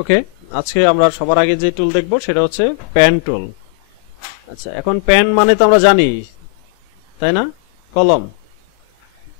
ওকে, আজকে আমরা সবার আগে যে টুল দেখব সেটা হচ্ছে পেন টুল। আচ্ছা, এখন পেন মানে তো আমরা জানি, তাই না? কলম।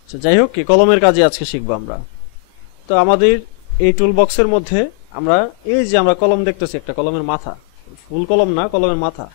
আচ্ছা, যাই হোক, কি কলমের কাজে আজকে শিখবো আমরা। তো আমাদের এই টুল বক্সের মধ্যে আমরা এই যে আমরা কলম দেখতেছি, একটা কলমের মাথা, ফুল কলম না, কলমের মাথা,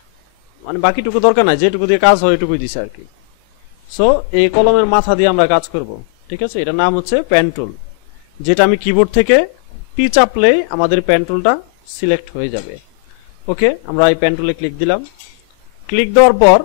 মানে বাকিটুকু দরকার নাই, যেটুকু দিয়ে কাজ হয় ওইটুকুই দিছে আর কি। সো এই কলমের মাথা দিয়ে আমরা কাজ করব, ঠিক আছে? এটার নাম হচ্ছে পেন টুল, যেটা আমি কিবোর্ড থেকে পি চাপলে আমাদের পেন টুলটা সিলেক্ট হয়ে যাবে। ওকে, আমরা এই পেন টুলে ক্লিক দিলাম। ক্লিক দেওয়ার পর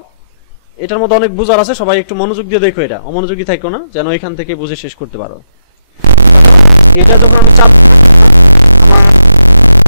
এটার মধ্যে অনেক বুঝার আছে, সবাই একটু মনোযোগ দিয়ে দেখো, এটা অমনোযোগী থাকো না, যেন এখান থেকে বুঝে শেষ করতে পারো। এটা যখন আমি চাপ, আমার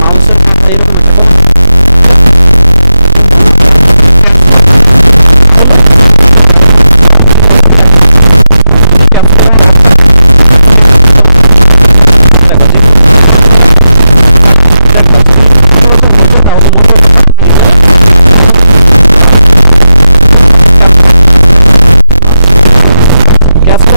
মাউসের মাথা এরকম একটা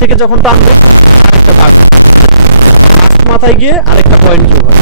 থেকে যখন টানবো আরেকটা ভাগ মাথায় গিয়ে আরেকটা পয়েন্ট যোগ হয়।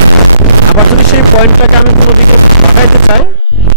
আবার যদি সেই পয়েন্টটাকে আমি কোনো দিকে বাড়াইতে চাই,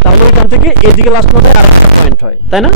তাহলে ওইখান থেকে এদিকে লাস্ট মাথায় আরেকটা পয়েন্ট হয়, তাই না?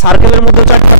সার্কেলের মধ্যে চারটা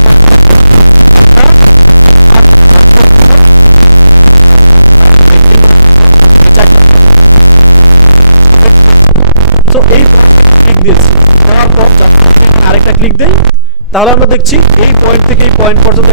তো এই ক্লিক দিয়েছি, দেওয়ার পর আরেকটা ক্লিক দেই, তাহলে আমরা দেখছি এই পয়েন্ট থেকে এই পয়েন্ট পর্যন্ত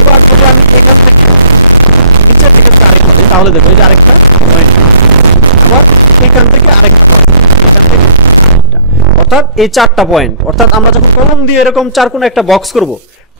এবার যদি আমি এখান থেকে নিচের দিকে আরেকটা দিই, তাহলে দেখো এই যে আরেকটা পয়েন্ট, আবার এখান থেকে আরেকটা পয়েন্ট, এখান থেকে আরেকটা, অর্থাৎ এই চারটা পয়েন্ট। অর্থাৎ আমরা যখন কলম দিয়ে এরকম চার কোণে একটা বক্স করব,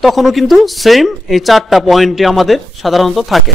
তখনও কিন্তু সেম এই চারটা পয়েন্টই আমাদের সাধারণত থাকে।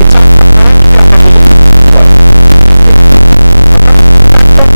এই চারটা পয়েন্টকে আমরা বলি পয়েন্ট।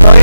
তাহলে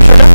বিষয়টা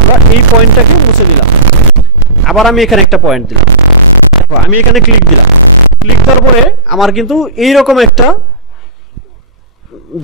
আমরা এই পয়েন্টটাকে মুছে দিলাম, আবার আমি এখানে একটা পয়েন্ট দিলাম, দেখো আমি এখানে ক্লিক দিলাম। ক্লিক দেওয়ার পরে আমার কিন্তু এইরকম একটা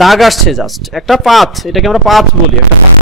দাগ আসছে, জাস্ট একটা পাথ, এটাকে আমরা পাথ বলি, একটা পাথ।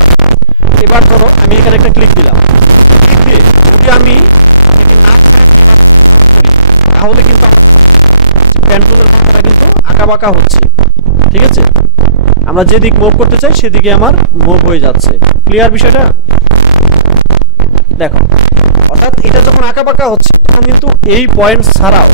এবার ধরো আমি এখানে একটা ক্লিক দিলাম, ক্লিক দিয়ে যদি আমি তাহলে কিন্তু পেন টুলের মাথাটা কিন্তু আঁকা বাঁকা হচ্ছে, ঠিক আছে? আমরা যেদিক মুভ করতে চাই সেদিকে আমার মুভ হয়ে যাচ্ছে। ক্লিয়ার বিষয়টা? দেখো, অর্থাৎ এটা যখন আঁকা বাঁকা হচ্ছে তখন কিন্তু এই পয়েন্ট ছাড়াও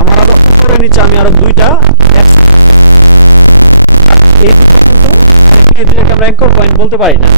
আমার আরো উপরে নিচে আমি আরো দুইটা এই দুটো কিন্তু এটাকে আমরা অ্যাঙ্কর পয়েন্ট বলতে পারি না,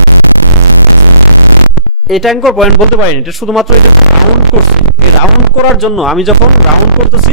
এটা অ্যাঙ্কর পয়েন্ট বলতে পারি না, এটা শুধুমাত্র এটা রাউন্ড করছি। এই রাউন্ড করার জন্য আমি যখন রাউন্ড করতেছি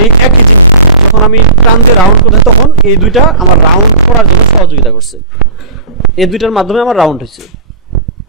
এই একই জিনিস যখন আমি টান দিয়ে রাউন্ড করতে, তখন এই দুইটা আমার রাউন্ড করার জন্য সহযোগিতা করছে। এই দুইটার মাধ্যমে আমার রাউন্ড হয়েছে,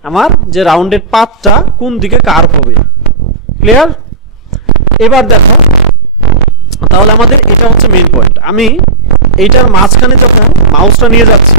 আমার যে রাউন্ডের পাথটা কোন দিকে কার্ভ হবে। ক্লিয়ার? এবার দেখো, তাহলে আমাদের এটা হচ্ছে মেইন পয়েন্ট। আমি এইটার মাঝখানে যখন মাউসটা নিয়ে যাচ্ছি,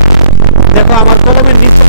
দেখো আমার কলমের নিচে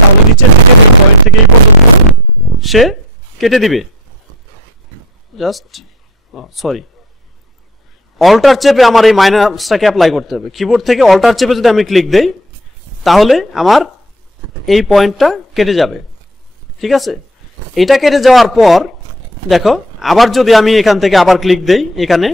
তাহলে নিচের দিকে এই পয়েন্ট থেকে এই পর্যন্ত সে কেটে দিবে। জাস্ট সরি, অল্টার চেপে আমার এই মাইনাসটাকে অ্যাপ্লাই করতে হবে। কিবোর্ড থেকে অল্টার চেপে যদি আমি ক্লিক দেই, তাহলে আমার এই পয়েন্টটা কেটে যাবে, ঠিক আছে? এটা কেটে যাওয়ার পর দেখো, আবার যদি আমি এখান থেকে আবার ক্লিক দেই এখানে,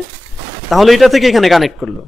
তাহলে এটা থেকে এখানে কানেক্ট করলো,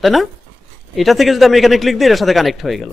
তাই না? এটা থেকে যদি আমি এখানে ক্লিক দিই, এটার সাথে কানেক্ট হয়ে গেল।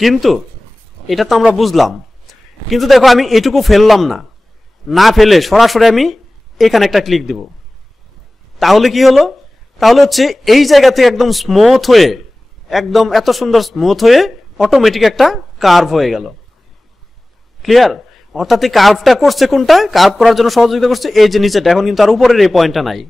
কিন্তু এটা তো আমরা বুঝলাম, কিন্তু দেখো আমি এটুকু ফেললাম না, না ফেলে সরাসরি আমি এখানে একটা ক্লিক দিব, তাহলে কি হলো? তাহলে হচ্ছে এই জায়গা থেকে একদম স্মুথ হয়ে, একদম এত সুন্দর স্মুথ হয়ে অটোমেটিক একটা কার্ভ হয়ে গেল। ক্লিয়ার? অর্থাৎ এই কার্ভটা করছে কোনটা? কার্ভ করার জন্য সহযোগিতা করছে এই যে নিচেটা, এখন কিন্তু আর উপরের এই পয়েন্টটা নাই,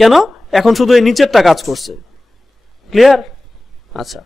কেন? এখন শুধু এই নিচেরটা কাজ করছে। ক্লিয়ার? আচ্ছা,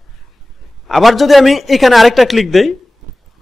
আবার যদি আমি এখানে আরেকটা ক্লিক দেই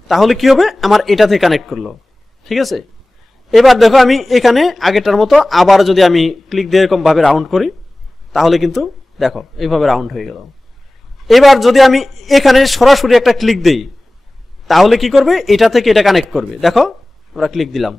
তাহলে কি হবে? আমার এটা থেকে কানেক্ট করলো। ঠিক আছে, এবার দেখো আমি এখানে আগেরটার মতো আবার যদি আমি ক্লিক দিয়ে এরকম ভাবে রাউন্ড করি তাহলে কিন্তু দেখো এইভাবে রাউন্ড হয়ে গেল। এবার যদি আমি এখানে সরাসরি একটা ক্লিক দেই তাহলে কি করবে? এটা থেকে এটা কানেক্ট করবে। দেখো আমরা ক্লিক দিলাম,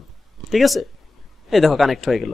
ঠিক আছে, এই দেখো কানেক্ট হয়ে গেল।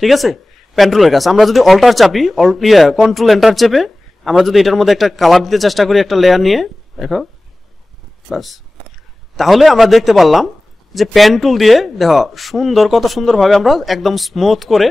ঠিক আছে, পেন টুলের কাজ। আমরা যদি অল্টার চাপি, কন্ট্রোল এন্টার চেপে আমরা যদি এটার মধ্যে একটা কালার দিতে চেষ্টা করি, একটা লেয়ার নিয়ে, দেখো বাস, তাহলে আমরা দেখতে পারলাম যে পেন টুল দিয়ে দেখো সুন্দর, কত সুন্দরভাবে আমরা একদম স্মুথ করে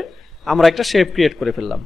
আমরা একটা শেপ ক্রিয়েট করে ফেললাম।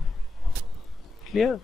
ক্লিয়ার?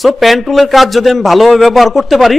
সো পেন টুলের কাজ যদি আমি ভালোভাবে ব্যবহার করতে পারি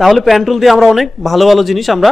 তাহলে পেন টুল দিয়ে আমরা অনেক ভালো ভালো জিনিস আমরা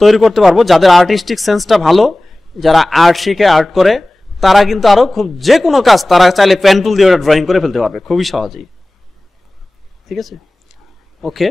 তৈরি করতে পারবো। যাদের আর্টিস্টিক সেন্সটা ভালো, যারা আর্ট শিখে, আর্ট করে, তারা কিন্তু আরো খুব যে কোনো কাজ তারা চাইলে পেন টুল দিয়ে ওটা ড্রয়িং করে ফেলতে পারবে খুবই সহজেই। ঠিক আছে, ওকে,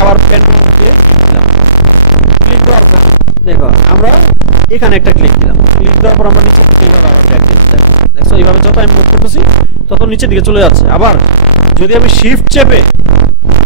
আবার পেন টুল দিয়ে ক্লিক দেওয়ার পর দেখো আমরা এখানে একটা ক্লিক দিলাম। ক্লিক দেওয়ার পর আমরা নিচে এইভাবে আবার ব্যাক দিচ্ছি। দেখো এইভাবে যত আমি মুভ করতেছি তত নিচের দিকে চলে যাচ্ছে। আবার যদি আমি শিফট চেপে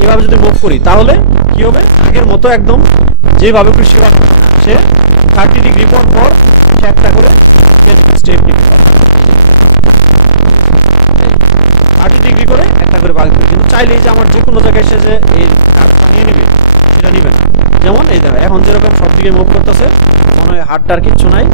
এভাবে যদি মুভ করি তাহলে কি হবে? আগের মতো একদম যেভাবে খুশি সে 30 ডিগ্রি পর পর সে একটা করে স্টেপ নিতে পারে। 30 ডিগ্রি করে একটা করে বাগ দিবে। কিন্তু চাইলেই যে আমার যে কোনো জায়গায় এসে যে এই কাটটা নিয়ে নেবে সেটা নিবে না। যেমন এই দেখো এখন যেরকম সব দিকে মুভ করতেছে মনে হয় হাড়টার কিচ্ছু নাই,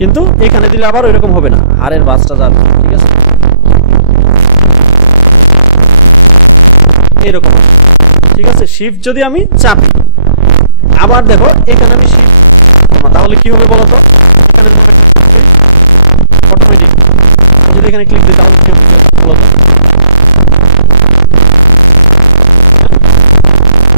কিন্তু এখানে দিলে আবার ওইরকম হবে না, হাড়ের বাসটা যাবে। ঠিক আছে, এরকম। ঠিক আছে, শিফট যদি আমি চাপি, আবার দেখো এখানে আমি শিফট তাহলে কি হবে বলতো? এখানে অটোমেটিক যদি এখানে ক্লিক দিই তাহলে কি হবে বলতো?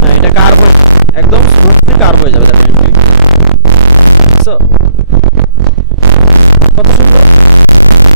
হ্যাঁ, এটা কার্ভ হয়ে একদম স্মুথলি কার্ভ হয়ে যাবে। দেখো আমি ক্লিক দিই, সো কত সুন্দর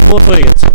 স্মুথ হয়ে গেছে।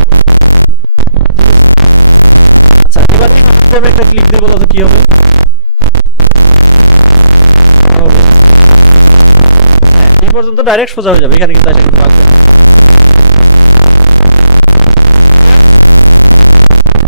আচ্ছা, এবার আমি একটা ক্লিক দিয়ে বলতো কি হবে? হ্যাঁ, এই পর্যন্ত ডাইরেক্ট সোজা হয়ে যাবে, এখানে কিন্তু এটা কিন্তু থাকবে না।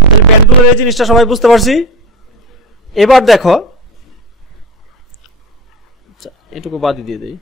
তাহলে পেন টুলের এই জিনিসটা সবাই বুঝতে পারছি। এবার দেখো, আচ্ছা এটুকু বাদই দিয়ে দেই।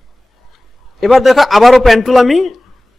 এবার দেখো আবারও পেন টুল আমি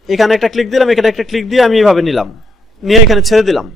এখানে একটা ক্লিক দিলাম, এখানে একটা ক্লিক দিয়ে আমি এইভাবে নিলাম, নিয়ে এখানে ছেড়ে দিলাম।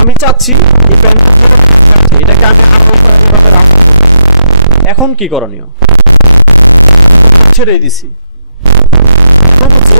আমি চাচ্ছি এই পেন টুল এটাকে আমি আরো এইভাবে রাউন্ড করব। এখন কি করণীয়? ছেড়ে দিছি। এখন হচ্ছে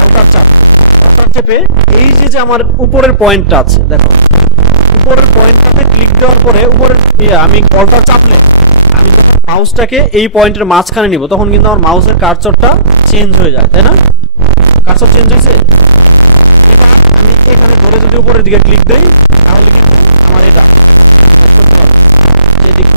অল্টার চাপ, অল্টার চেপে এই যে আমার উপরের পয়েন্টটা আছে, দেখো উপরের পয়েন্টটাতে ক্লিক দেওয়ার পরে উপরের আমি অল্টার চাপলে আমি যখন মাউসটাকে এই পয়েন্টের মাঝখানে নিব তখন কিন্তু আমার মাউসের কার্সরটা চেঞ্জ হয়ে যায়, তাই না? কার্সর চেঞ্জ হয়েছে। আমি এখানে ধরে যদি উপরের দিকে ক্লিক দেই তাহলে কিন্তু আমার এটা করতে পারবে এদিক।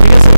ঠিক আছে,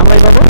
আমরা এইভাবে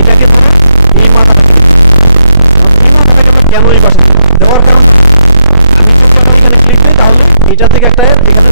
এটাকে ধরো এই মাথাটাকে এই মাথাটাকে আমরা কেন এই পাশে দেওয়ার কারণ আমি যদি এখানে ক্লিক দিই তাহলে এটা থেকে একটা এখানে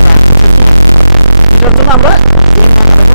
এটার জন্য আমরা এই মাথাটাকে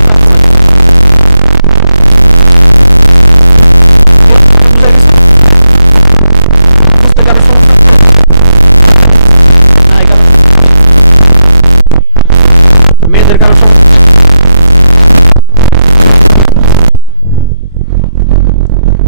বুঝতে কারো সমস্যা না, এখানে মেয়েদের কারো সমস্যা।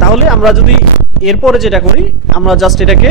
তাহলে আমরা যদি এরপরে যেটা করি আমরা জাস্ট এটাকে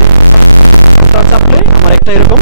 চাপলে আমার একটা এরকম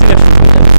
সিলেকশন হয়ে যাবে।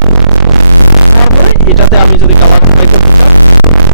তারপরে এটাতে আমি যদি কালার অ্যাপ্লাই করতে চাই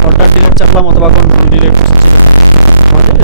অল্টার ডিলিট চাপলাম অথবা কন্ট্রোল ডিলিট যেটা আমাদের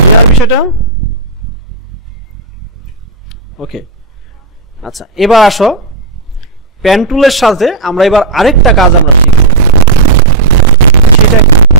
ক্লিয়ার বিষয়টা। ওকে, আচ্ছা এবার আসো পেন টুলের সাথে আমরা এবার আরেকটা কাজ আমরা শিখব,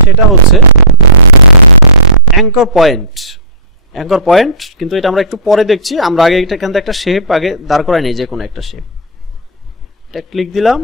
সেটা হচ্ছে অ্যাঙ্কর পয়েন্ট। অ্যাঙ্কর পয়েন্ট কিন্তু এটা আমরা একটু পরে দেখছি, আমরা আগে এখান থেকে একটা শেপ আগে দাঁড় করাই নেই, যে কোনো একটা শেপ। এটা ক্লিক দিলাম,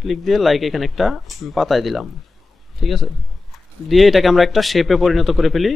ক্লিক দিয়ে লাইক এখানে একটা পাতায় দিলাম। ঠিক আছে, দিয়ে এটাকে আমরা একটা শেপে পরিণত করে ফেলি।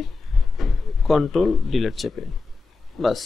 কন্ট্রোল ডিলিট চেপে, বাস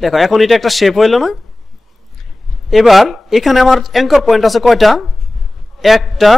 দেখো এখন এটা একটা শেপ হইল না। এবার এখানে আমার অ্যাঙ্কর পয়েন্ট আছে কয়টা, একটা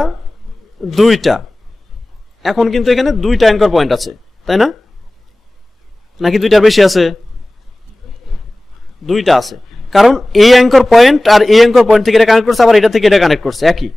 দুইটা, এখন কিন্তু এখানে দুইটা অ্যাঙ্কর পয়েন্ট আছে তাই না, নাকি দুইটার বেশি আছে, দুইটা আছে, কারণ এই অ্যাঙ্কর পয়েন্ট আর এই অ্যাঙ্কর পয়েন্ট থেকে এটা কানেক্ট করছে, আবার এটা থেকে এটা কানেক্ট করছে, একই,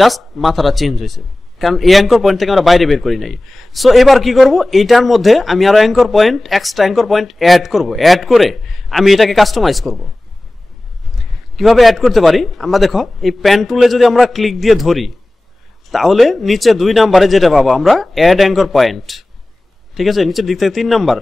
জাস্ট মাথাটা চেঞ্জ হয়েছে, কারণ এই অ্যাঙ্কর পয়েন্ট থেকে আমরা বাইরে বের করি নাই। সো এবার কি করব, এইটার মধ্যে আমি আরো anchor point, extra anchor point add করব, অ্যাড করে আমি এটাকে কাস্টমাইজ করব। কিভাবে অ্যাড করতে পারি আমরা দেখো, এই পেন টুলে যদি আমরা ক্লিক দিয়ে ধরি তাহলে নিচে 2 নম্বরে যেটা পাবো আমরা অ্যাড অ্যাঙ্কর পয়েন্ট, ঠিক আছে, নিচের দিক থেকে 3 নাম্বার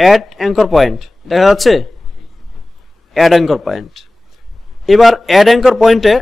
অ্যাড অ্যাঙ্কর পয়েন্ট দেখা যাচ্ছে, অ্যাড অ্যাঙ্কর পয়েন্ট। এবার অ্যাড অ্যাঙ্কর পয়েন্টে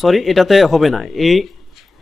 সরি এটাতে হবে না,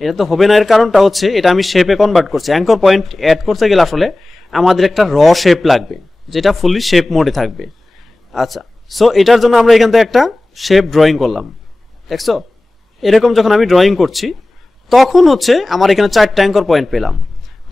এটাতে হবে না, এর কারণটা হচ্ছে এটা আমি শেপে কনভার্ট করছি। অ্যাঙ্কর পয়েন্ট অ্যাড করতে গেলে আসলে আমাদের একটা র শেপ লাগবে যেটা ফুললি শেপ মোডে থাকবে। আচ্ছা, সো এটার জন্য আমরা এখান থেকে একটা শেপ ড্রয়িং করলাম, দেখছো, এরকম যখন আমি ড্রয়িং করছি তখন হচ্ছে আমার এখানে 4টা অ্যাঙ্কর পয়েন্ট পেলাম,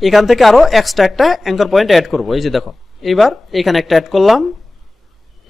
এখান থেকে আরো এক্সট্রা একটা অ্যাঙ্কর পয়েন্ট অ্যাড করব। এই যে দেখো, এবার এখানে একটা অ্যাড করলাম,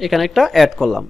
এখানে একটা অ্যাড করলাম।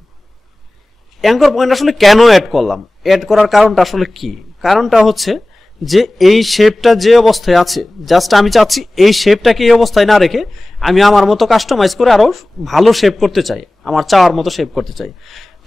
অ্যাঙ্কর পয়েন্ট আসলে কেন অ্যাড করলাম, অ্যাড করার কারণটা আসলে কি, কারণটা হচ্ছে যে এই শেপটা যে অবস্থায় আছে, জাস্ট আমি চাচ্ছি এই শেপটাকে এই অবস্থায় না রেখে আমি আমার মতো কাস্টমাইজ করে আরো ভালো শেপ করতে চাই, আমার চাওয়ার মতো শেপ করতে চাই,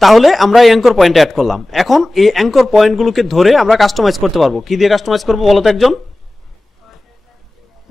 তাহলে আমরা অ্যাঙ্কর পয়েন্ট অ্যাড করলাম। এখন এই অ্যাঙ্কর পয়েন্টগুলোকে ধরে আমরা কাস্টমাইজ করতে পারবো, কি দিয়ে কাস্টমাইজ করবো বলো তো একজন,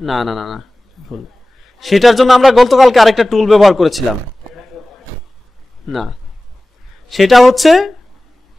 না না না না ভুল, সেটার জন্য আমরা গতকালকে আরেকটা টুল ব্যবহার করেছিলাম, না সেটা হচ্ছে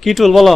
কি টুল বলো,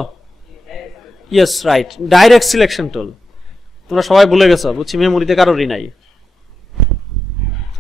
yes right, direct selection tool. তোমরা সবাই ভুলে গেছো বুঝছি, মেমোরিতে কারোরই নাই,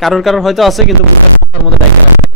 কারোর হয়তো আছে কিন্তু তার মধ্যে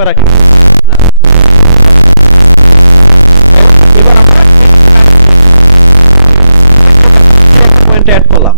রাখি না। এবার আমরা পয়েন্ট অ্যাড করলাম,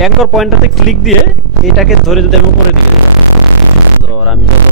অ্যাঙ্কর পয়েন্টটাতে ক্লিক দিয়ে এটাকে ধরে যদি আমি উপরে দিকে দিলাম, আমি যত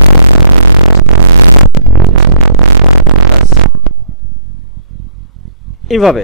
এইভাবে,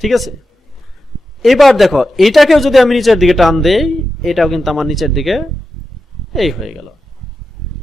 ঠিক আছে। এবার দেখো এটাকেও যদি আমি নিচের দিকে টান দেই, এটাও কিন্তু আমার নিচের দিকে এই হয়ে গেল,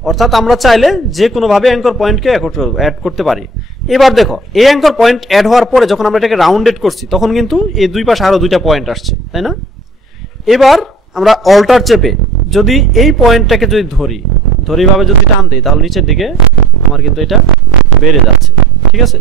অর্থাৎ আমরা চাইলে যে কোনো ভাবে অ্যাঙ্কর পয়েন্টকে অ্যাড করতে পারি। এবার দেখো এই অ্যাঙ্কর পয়েন্ট অ্যাড হওয়ার পরে যখন আমরা এটাকে রাউন্ডেড করছি তখন কিন্তু এই দুই পাশে আরো 2টা পয়েন্ট আসছে, তাই না। এবার আমরা অল্টার চেপে যদি এই পয়েন্টটাকে যদি ধরি ভাবে যদি টান দিই তাহলে নিচের দিকে আমার কিন্তু এটা বেড়ে যাচ্ছে, ঠিক আছে।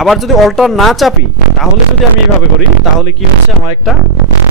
আবার যদি অল্টার না চাপি তাহলে যদি আমি এইভাবে করি তাহলে কি হচ্ছে, আমার একটা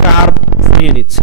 কার্ভ নিয়ে নিচ্ছে,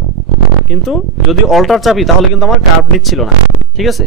কিন্তু যদি অল্টার চাপি তাহলে কিন্তু আমার কার্ভ নিচ্ছিল না, ঠিক আছে।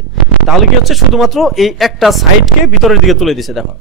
তাহলে কি হচ্ছে, শুধুমাত্র এই একটা সাইডকে ভিতরের দিকে তুলে দিছে, দেখো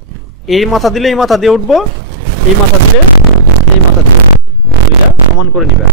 এই মাথা দিলে এই মাথা দিয়ে উঠবো, এই মাথা দিলে এই মাথা দিয়ে দুইটা সমান করে নিবে,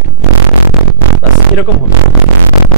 বাস এরকম হলো।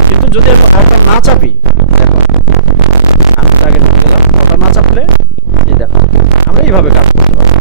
কিন্তু যদি আমি অল্টার না চাপি, দেখো আমি আগে গেলাম, অল্টার না চাপলে এই দেখো আমরা এইভাবে কাজ করতে পারবো।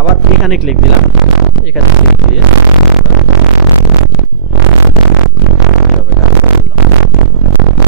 আবার এখানে ক্লিক দিলাম, এখানে ক্লিক দিয়ে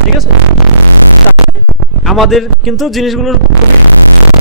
ঠিক আছে, আমাদের কিন্তু জিনিসগুলোর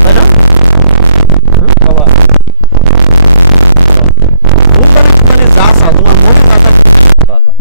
তাই না বাবা, মানে যা চাও তোমার মনে না থাকতে পারবা,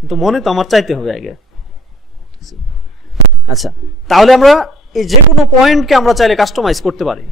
কিন্তু মনে তো আমার চাইতে হবে আগে। আচ্ছা, তাহলে আমরা এই যে কোনো পয়েন্টকে আমরা চাইলে কাস্টমাইজ করতে পারি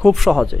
খুব সহজে।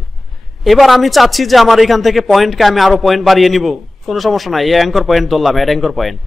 এবার আমি চাচ্ছি যে আমার এখান থেকে পয়েন্টকে আমি আরো পয়েন্ট বাড়িয়ে নিব, কোনো সমস্যা নাই, এই অ্যাঙ্কর পয়েন্ট ধরলাম, অ্যাড অ্যাঙ্কর পয়েন্ট,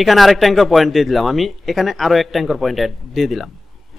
এখানে আরেকটা অ্যাঙ্কর পয়েন্ট দিয়ে দিলাম, আমি এখানে আরো একটা অ্যাঙ্কর পয়েন্ট অ্যাড দিয়ে দিলাম,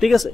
ঠিক আছে।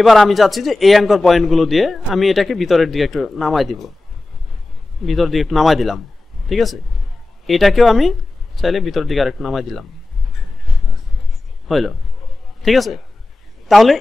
এবার আমি চাচ্ছি যে এই অ্যাঙ্কর পয়েন্টগুলো দিয়ে আমি এটাকে ভিতরের দিকে একটু নামাই দিব, ভিতরের দিকে একটু নামাই দিলাম, ঠিক আছে। এটাকেও আমি চাইলে ভিতরের দিকে আরেকটু নামাই দিলাম, হইল, ঠিক আছে। তাহলে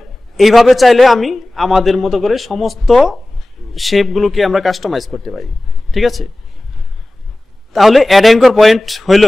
এইভাবে চাইলে আমি আমাদের মতো করে সমস্ত শেপগুলোকে আমরা কাস্টমাইজ করতে পারি, ঠিক আছে। তাহলে অ্যাড অ্যাঙ্কর পয়েন্ট হইল,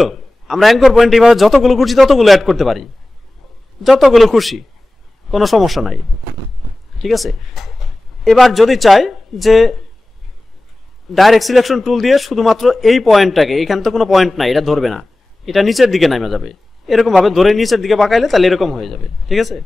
আমরা অ্যাঙ্কর পয়েন্ট এইভাবে যতগুলো খুশি ততগুলো অ্যাড করতে পারি, যতগুলো খুশি, কোনো সমস্যা নাই, ঠিক আছে। এবার যদি চাই যে ডাইরেক্ট সিলেকশন টুল দিয়ে শুধুমাত্র এই পয়েন্টটাকে, এখানে তো কোনো পয়েন্ট নাই, এটা ধরবে না, এটা নিচের দিকে নামে যাবে, এরকম ভাবে ধরে নিচের দিকে পাকাইলে তাহলে এরকম হয়ে যাবে, ঠিক আছে।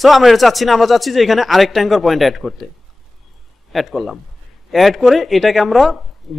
সো আমরা এটা চাচ্ছি না, আমরা চাচ্ছি যে এখানে আরেকটা অ্যাঙ্কর পয়েন্ট অ্যাড করতে, অ্যাড করলাম, অ্যাড করে এটাকে আমরা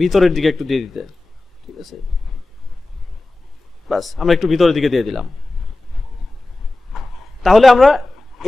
ভিতরের দিকে একটু দিয়ে দিতে, ঠিক আছে, বাস আমরা একটু ভিতরের দিকে দিয়ে দিলাম। তাহলে আমরা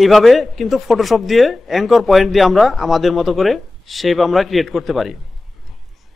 এইভাবে কিন্তু ফটোশপ দিয়ে অ্যাঙ্কর পয়েন্ট দিয়ে আমরা আমাদের মতো করে শেপ আমরা ক্রিয়েট করতে পারি।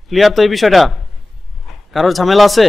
ক্লিয়ার তো এই বিষয়টা? কারোর ঝামেলা আছে?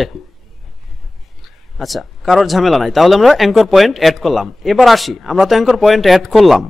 আচ্ছা, কারোর ঝামেলা নাই। তাহলে আমরা অ্যাঙ্কর পয়েন্ট অ্যাড করলাম। এবার আসি, আমরা তো অ্যাঙ্কর পয়েন্ট অ্যাড করলাম।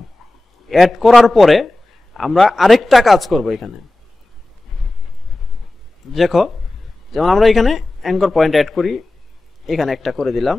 অ্যাড করার পরে আমরা আরেকটা কাজ করব এখানে। দেখো, যেমন আমরা এখানে অ্যাঙ্কর পয়েন্ট অ্যাড করি, এখানে একটা করে দিলাম,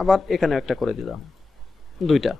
আবার এখানে একটা করে দিলাম, দুইটা।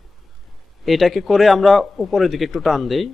এটাকে করে আমরা উপরের দিকে একটু টান দেই,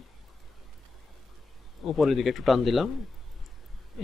উপরের দিকে একটু টান দিলাম,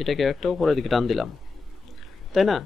এটাকে একটা উপরের দিকে টান দিলাম, তাই না?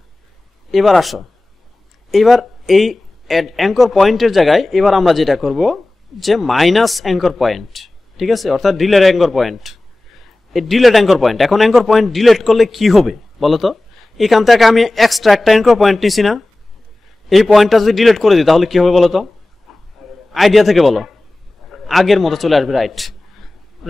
এবার আসো, এবার এই অ্যাঙ্কর পয়েন্টের জায়গায় এবার আমরা যেটা করব যে মাইনাস অ্যাঙ্কর পয়েন্ট, ঠিক আছে, অর্থাৎ ডিলেট অ্যাঙ্কর পয়েন্ট। এই ডিলেট অ্যাঙ্কর পয়েন্ট, এখন অ্যাঙ্কর পয়েন্ট ডিলেট করলে কি হবে বলো তো? এখান থেকে আমি এক্সট্রা একটা অ্যাঙ্কর পয়েন্ট নিছি না, এই পয়েন্টটা যদি ডিলেট করে দিই তাহলে কি হবে বলো তো? আইডিয়া থেকে বলো। আগের মতো চলে আসবে। রাইট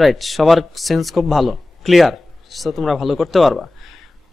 রাইট, সবার সেন্স খুব ভালো, ক্লিয়ার, সো তোমরা ভালো করতে পারবা।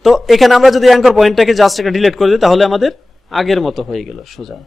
তো এখানে আমরা যদি অ্যাঙ্কর পয়েন্টটাকে জাস্ট একটা ডিলিট করে দিই তাহলে আমাদের আগের মতো হয়ে গেল সোজা,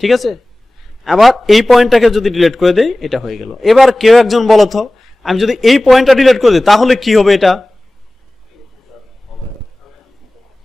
ঠিক আছে। আবার এই পয়েন্টটাকে যদি ডিলিট করে দেই এটা হয়ে গেল। এবার কেউ একজন বলো তো, আমি যদি এই পয়েন্টটা ডিলিট করে দিই তাহলে কি হবে? এটা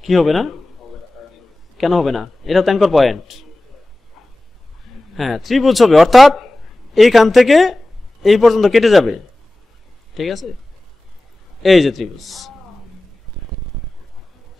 কি হবে না? কেন হবে না? এটা তো অ্যাঙ্কর পয়েন্ট। হ্যাঁ, ত্রিভুজ হবে, অর্থাৎ এইখান থেকে এই পর্যন্ত কেটে যাবে, ঠিক আছে, এই যে ত্রিভুজ,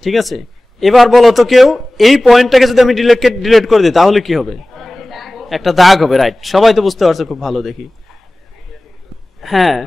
ঠিক আছে। এবার বলো তো কেউ, এই পয়েন্টটাকে যদি আমি ডিলিট করে দিই তাহলে কি হবে? একটা দাগ হবে। রাইট, সবাই তো বুঝতে পারছে খুব ভালো, দেখি। হ্যাঁ,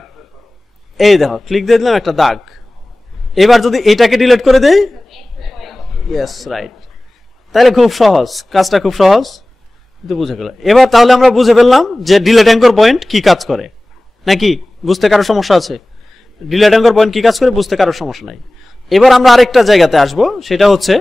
এই দেখো, ক্লিক দিয়ে দিলাম, একটা দাগ। এবার যদি এটাকে ডিলিট করে দেই, ইয়েস রাইট, তাহলে খুব সহজ, কাজটা খুব সহজ, কিন্তু বুঝে গেল। এবার তাহলে আমরা বুঝে ফেললাম যে ডিলিট অ্যাঙ্কর পয়েন্ট কি কাজ করে, নাকি বুঝতে কারো সমস্যা আছে? ডিলিট অ্যাঙ্কর পয়েন্ট কি কাজ করে বুঝতে কারো সমস্যা নাই। এবার আমরা আরেকটা জায়গাতে আসবো, সেটা হচ্ছে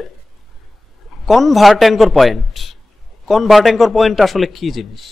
convert anchor point. Convert anchor point আসলে কি জিনিস?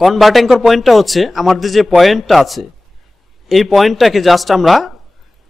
কনভার্ট অ্যাঙ্কর পয়েন্টটা হচ্ছে আমাদের যে পয়েন্টটা আছে এই পয়েন্টটাকে জাস্ট আমরা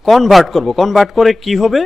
কনভার্ট করব। কনভার্ট করে কি হবে?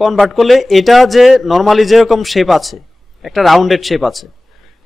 কনভার্ট করলে এটা যে নর্মালি যেরকম শেপ আছে, একটা রাউন্ডেড শেপ আছে,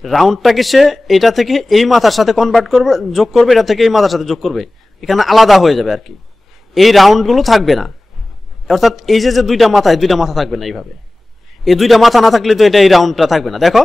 রাউন্ডটাকে সে এটা থেকে এই মাথার সাথে কনভার্ট করবে, যোগ করবে, এটা থেকে এই মাথার সাথে যোগ করবে, এখানে আলাদা হয়ে যাবে আর কি। এই রাউন্ডগুলো থাকবে না, অর্থাৎ এই যে দুইটা মাথা থাকবে না এইভাবে। এই দুইটা মাথা না থাকলে তো এটা এই রাউন্ডটা থাকবে না। দেখো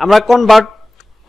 আমরা কনভার্ট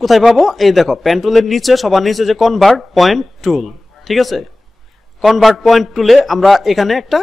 কোথায় পাবো? এই দেখো, পেন টুলের নিচে, সবার নিচে যে কনভার্ট পয়েন্ট টুল, ঠিক আছে। কনভার্ট পয়েন্ট টুলে আমরা এখানে একটা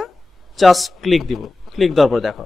জাস্ট ক্লিক দিব, ক্লিক দেওয়ার পরে দেখো,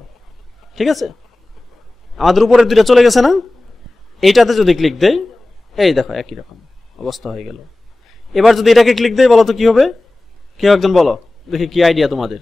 ঠিক আছে, আমাদের উপরের দুইটা চলে গেছে না? এইটাতে যদি ক্লিক দেই, এই দেখো একই রকম অবস্থা হয়ে গেল। এবার যদি এটাকে ক্লিক দেই বলো তো কি হবে? কেউ একজন বলো দেখি, কি আইডিয়া তোমাদের?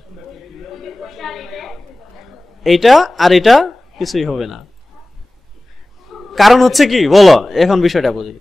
এইটা আর এটা কিছুই হবে না। কারণ হচ্ছে কি বলো, এখন বিষয়টা বুঝি।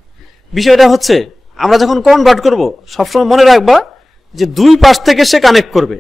বিষয়টা হচ্ছে আমরা যখন কনভার্ট করব সবসময় মনে রাখবা যে দুই পাশ থেকে সে কানেক্ট করবে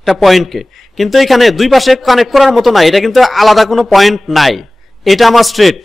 একটা পয়েন্টকে, কিন্তু এখানে দুই পাশে কানেক্ট করার মতো নাই, এটা কিন্তু আলাদা কোনো পয়েন্ট নাই, এটা আমার স্ট্রেট।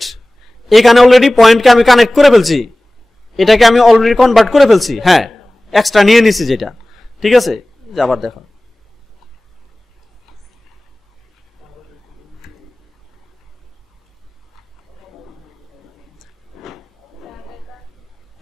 এখানে অলরেডি পয়েন্টকে আমি কানেক্ট করে ফেলছি, এটাকে আমি অলরেডি কনভার্ট করে ফেলছি, হ্যাঁ, এক্সট্রা নিয়ে নিছি যেটা, ঠিক আছে। আবার দেখো,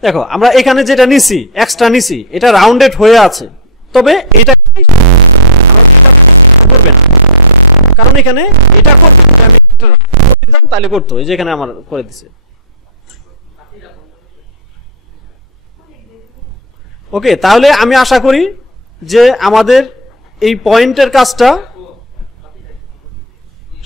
দেখো আমরা এখানে যেটা নিছি, এক্সট্রা নিছি, এটা রাউন্ডেড হয়ে আছে, তবে এটা করবে না, কারণ এখানে এটা করবে, আমি দিতাম তাহলে করতো, এই যে এখানে আমার করে দিছে। ওকে, তাহলে আমি আশা করি যে আমাদের এই পয়েন্টের কাজটা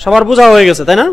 সবার বোঝা হয়ে গেছে, তাই না?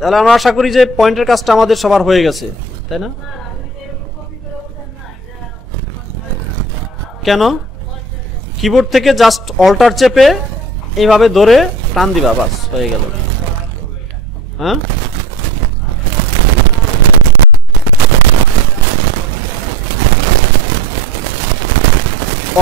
তাহলে আমরা আশা করি যে পয়েন্টের কাজটা আমাদের সবার হয়ে গেছে, তাই না? কেন? কিবোর্ড থেকে জাস্ট অল্টার চেপে এইভাবে ধরে টান দিবা, বাস হয়ে গেল। হ্যাঁ,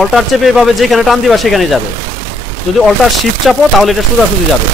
অল্টার চেপে এইভাবে যেখানে টান দিবা সেখানে যাবে। যদি অল্টার শিফট চাপো তাহলে এটা সোজাসুজি যাবে,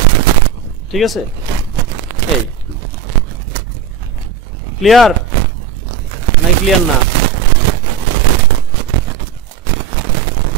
ঠিক আছে। এই ক্লিয়ার নাই? ক্লিয়ার না?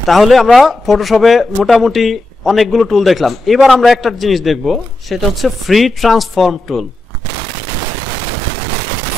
তাহলে আমরা ফটোশপে মোটামুটি অনেকগুলো টুল দেখলাম। এবার আমরা একটা জিনিস দেখব, সেটা হচ্ছে ফ্রি ট্রান্সফর্ম টুল।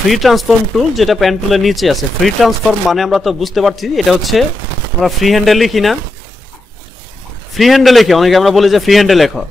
ফ্রি ট্রান্সফর্ম টুল যেটা পেন টুলের নিচে আছে। ফ্রি ট্রান্সফর্ম মানে আমরা তো বুঝতে পারছি, এটা হচ্ছে আমরা ফ্রি হ্যান্ডে লিখি না, ফ্রি হ্যান্ডে লিখি, অনেকে আমরা বলি যে ফ্রি হ্যান্ডে লেখো,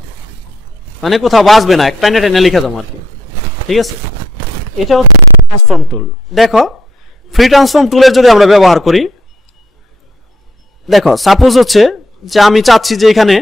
মানে কোথাও বাজবে না, একটা টেনে লিখে যাবো আর কি। ঠিক আছে, এটা হচ্ছে ট্রান্সফর্ম টুল। দেখো ফ্রি ট্রান্সফর্ম টুলের যদি আমরা ব্যবহার করি, দেখো সাপোজ হচ্ছে যে আমি চাচ্ছি যে এখানে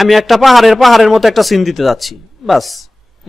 আমি একটা পাহাড়ের মতো একটা সিন দিতে যাচ্ছি, বাস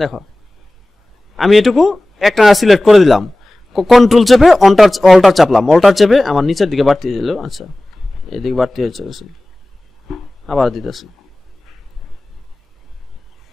দেখো আমি এটুকু একটা সিলেক্ট করে দিলাম, কন্ট্রোল চেপে অল্টার চাপলাম, অল্টার চেপে আমার নিচের দিকে বাড়তি দিল, আচ্ছা এদিকে বাড়তি হয়েছে, আবার দিতেছি,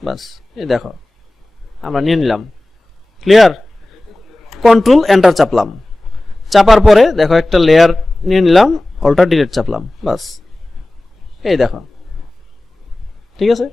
বাস এই দেখো আমরা নিয়ে নিলাম। ক্লিয়ার? কন্ট্রোল এন্টার চাপলাম, চাপার পরে দেখো একটা লেয়ার নিয়ে নিলাম, অল্টার ডিলিট চাপলাম, বাস এই দেখো। ঠিক আছে,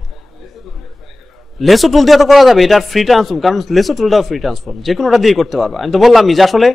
লেসো টুল দিয়ে তো করা যাবে, এটা ফ্রি ট্রান্সফর্ম, কারণ লেসো টুলটাও ফ্রি ট্রান্সফর্ম, যে কোনোটা দিয়ে করতে পারবা। আমি তো বললামই যে আসলে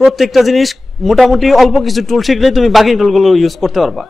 প্রত্যেকটা জিনিস মোটামুটি অল্প কিছু টুল শিখলেই তুমি বাকি টুলগুলো ইউজ করতে পারবা।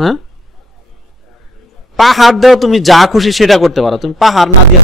হ্যাঁ, পাহাড় দেও তুমি যা খুশি সেটা করতে পারো, তুমি পাহাড় না দিয়ে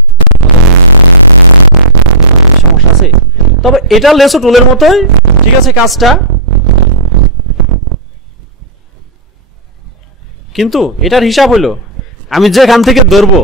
সমস্যা আছে। তবে এটা লেসো টুলের মতোই, ঠিক আছে কাজটা, কিন্তু এটার হিসাব হইলো আমি যেখান থেকে ধরবো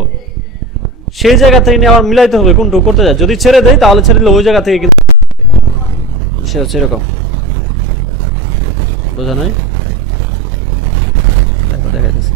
সেই জায়গা থেকে নিয়ে আবার মিলাইতে হবে কোনটু করতে যায়। যদি ছেড়ে দেয় তাহলে ছেড়ে দিলে ওই জায়গা থেকে কিন্তু সে হচ্ছে এরকম, বোঝা নাই? দেখাইতেছি,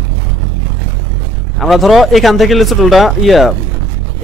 আমরা ধরো এখান থেকে লেসো টুলটা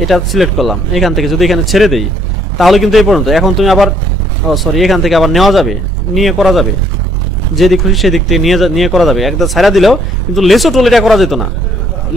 এটা সিলেক্ট করলাম, এখান থেকে যদি এখানে ছেড়ে দেই তাহলে কিন্তু এই পর্যন্ত। এখন তুমি আবার এখান থেকে আবার নেওয়া যাবে, নিয়ে করা যাবে, যেদিক খুশি সেদিক থেকে নিয়ে করা যাবে, একদম ছাড়া দিলেও। কিন্তু লেসো টুল এটা করা যেত না,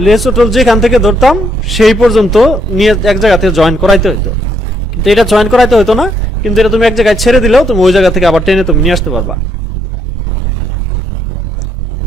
লেসো টুল যেখান থেকে ধরতাম সেই পর্যন্ত নিয়ে এক জায়গা থেকে জয়েন করাইতে হইতো, কিন্তু এটা জয়েন করাইতে হইতো না। কিন্তু এটা তুমি এক জায়গায় ছেড়ে দিলেও তুমি ওই জায়গা থেকে আবার টেনে তুমি নিয়ে আসতে পারবা।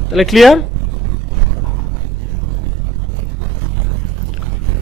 তাহলে ক্লিয়ার?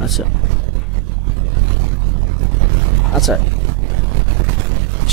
আচ্ছা আচ্ছা,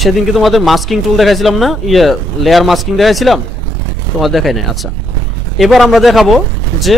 সেদিনকে তোমাদের মাস্কিং টুল দেখাইছিলাম না, লেয়ার মাস্কিং দেখাইছিলাম, তোমার দেখাই নাই। আচ্ছা, এবার আমরা দেখাবো যে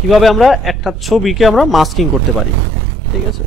কিভাবে আমরা একটা ছবিকে আমরা মাস্কিং করতে পারি। ঠিক আছে,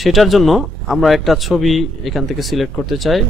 সেটার জন্য আমরা একটা ছবি এখান থেকে সিলেক্ট করতে চাই।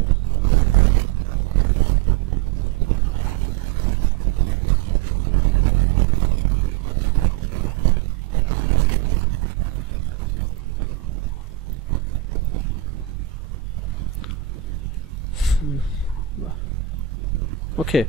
ওকে,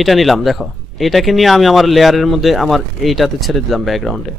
এটা নিলাম, দেখো এটাকে নিয়ে আমি আমার লেয়ারের মধ্যে আমার এইটাতে ছেড়ে দিলাম, ব্যাকগ্রাউন্ডে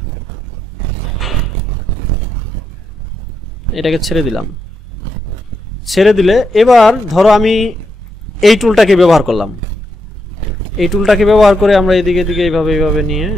এটাকে ছেড়ে দিলাম। ছেড়ে দিলে এবার ধরো আমি এই টুলটাকে ব্যবহার করলাম, এই টুলটাকে ব্যবহার করে আমরা এদিকে এদিকে এইভাবে নিয়ে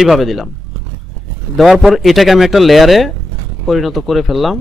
এইভাবে দিলাম। দেওয়ার পর এটাকে আমি একটা লেয়ারে পরিণত করে ফেললাম,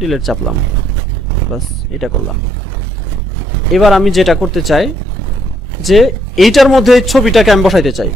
ডিলিট চাপলাম, বাস এটা করলাম। এবার আমি যেটা করতে চাই যে এইটার মধ্যে ছবিটাকে আমি বসাইতে চাই,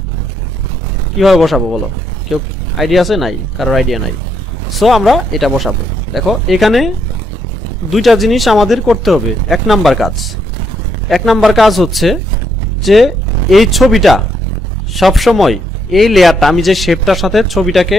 কিভাবে বসাবো বলো? কেউ আইডিয়া আছে? নাই, কারোর আইডিয়া নাই। সো আমরা এটা বসাবো। দেখো এখানে দুইটা জিনিস আমাদের করতে হবে। এক নাম্বার কাজ হচ্ছে যে এই ছবিটা সবসময় এই লেয়ারটা, আমি যে শেপটার সাথে ছবিটাকে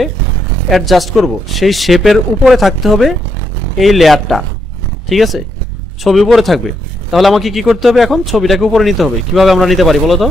অ্যাডজাস্ট করব সেই শেপের উপরে থাকতে হবে এই লেয়ারটা। ঠিক আছে, ছবি উপরে থাকবে। তাহলে আমাকে কি করতে হবে? এখন ছবিটাকে উপরে নিতে হবে। কিভাবে আমরা নিতে পারি বলো তো?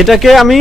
এটাকে আমি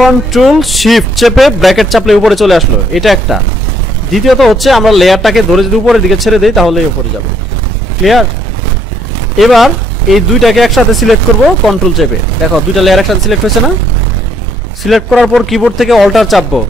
কন্ট্রোল শিফট চেপে ব্র্যাকেট চাপলে উপরে চলে আসলো, এটা একটা। দ্বিতীয়ত হচ্ছে আমরা লেয়ারটাকে ধরে যদি উপরের দিকে ছেড়ে দেই তাহলে উপরে যাবে। ক্লিয়ার? এবার এই দুইটাকে একসাথে সিলেক্ট করব কন্ট্রোল চেপে। দেখো দুইটা লেয়ার একসাথে সিলেক্ট হয়েছে না? সিলেক্ট করার পর কিবোর্ড থেকে অল্টার চাপবো।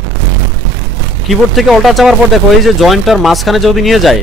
কিবোর্ড থেকে অল্টার চাপার পর দেখো এই যে জয়েন্টটার মাঝখানে যদি নিয়ে যায়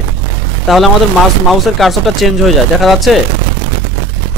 তাহলে আমাদের মাউসের কার্সরটা চেঞ্জ হয়ে যায়। দেখা যাচ্ছে?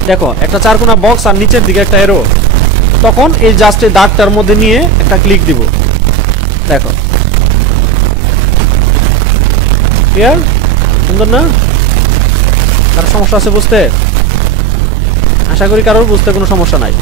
দেখো একটা চারকোনা বক্স আর নিচের দিকে একটা এরো। তখন এই জাস্ট এই দাগটার মধ্যে নিয়ে একটা ক্লিক দিব। দেখো ক্লিয়ার? সুন্দর না? কার সমস্যা আছে বুঝতে? আশা করি কারোর বুঝতে কোনো সমস্যা নাই।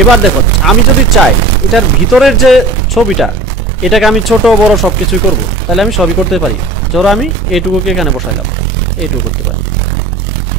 এবার দেখো আমি যদি চাই এটার ভিতরের যে ছবিটা এটাকে আমি ছোট বড় সব কিছুই করবো, তাহলে আমি সবই করতে পারি। ধরো আমি এইটুকুকে এখানে বসাইলাম, এইটুকু করতে পারি,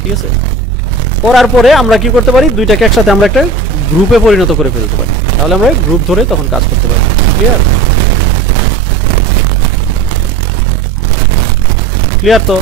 ঠিক আছে। করার পরে আমরা কি করতে পারি, দুইটাকে একসাথে আমরা একটা গ্রুপে পরিণত করে ফেলতে পারি, তাহলে আমরা গ্রুপ ধরে তখন কাজ করতে পারি। ক্লিয়ার? ক্লিয়ার তো?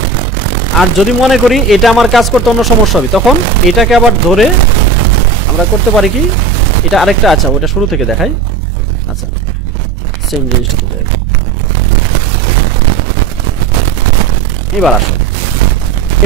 আর যদি মনে করি এটা আমার কাজ করতে অন্য সমস্যা হবে, তখন এটাকে আবার ধরে আমরা করতে পারি কি, এটা আরেকটা, আচ্ছা ওটা শুরু থেকে দেখাই। আচ্ছা সেম জিনিসটা তো এবার আসো।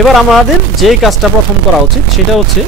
এবার আমাদের যেই কাজটা প্রথম করা উচিত সেটা হচ্ছে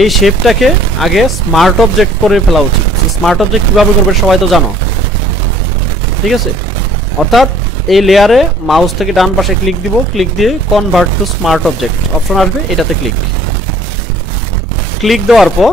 এই শেপটাকে আগে স্মার্ট অবজেক্ট করে ফেলা উচিত। স্মার্ট অবজেক্ট কিভাবে করবে সবাই তো জানো, ঠিক আছে। অর্থাৎ এই লেয়ারে মাউস থেকে ডান পাশে ক্লিক দিব, ক্লিক দিয়ে convert to smart object option আসবে, এটাতে ক্লিক। ক্লিক দেওয়ার পর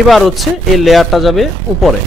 এবার হচ্ছে এই লেয়ারটা যাবে উপরে,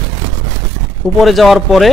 উপরে যাওয়ার পরে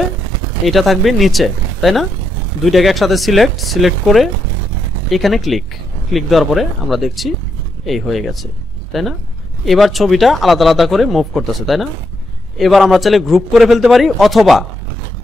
এটা থাকবে নিচে, তাই না। দুইটাকে একসাথে সিলেক্ট করে এখানে ক্লিক দেওয়ার পরে আমরা দেখছি এই হয়ে গেছে, তাই না। এবার ছবিটা আলাদা আলাদা করে মুভ করতেছে, তাই না। এবার আমরা চাইলে গ্রুপ করে ফেলতে পারি, অথবা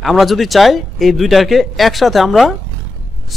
আমরা যদি চাই এই দুইটাকে একসাথে আমরা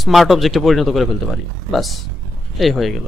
স্মার্ট অবজেক্টে পরিণত করে ফেলতে পারি। বাস এই হয়ে গেল।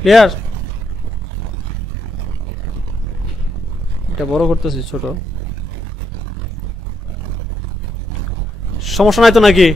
ক্লিয়ার? এটা বড় করতেছি, ছোট সমস্যা নাই তো নাকি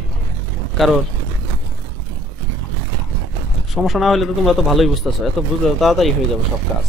কারোর? সমস্যা না হলে তো তোমরা তো ভালোই বুঝতেছো, এত বুঝলে তাড়াতাড়ি হয়ে যাবে সব কাজ।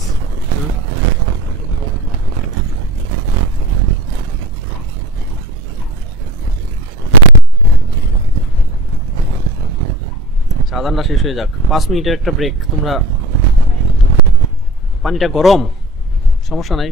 সাধারণটা শেষ হয়ে যাক, 5 মিনিটের একটা ব্রেক। তোমরা পানিটা গরম, সমস্যা নাই।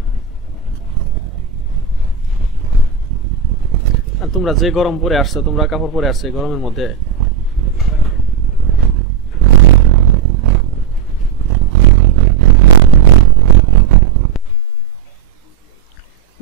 আর তোমরা যে গরম পরে আসছো, তোমরা কাপড় পরে আসছো গরমের মধ্যে,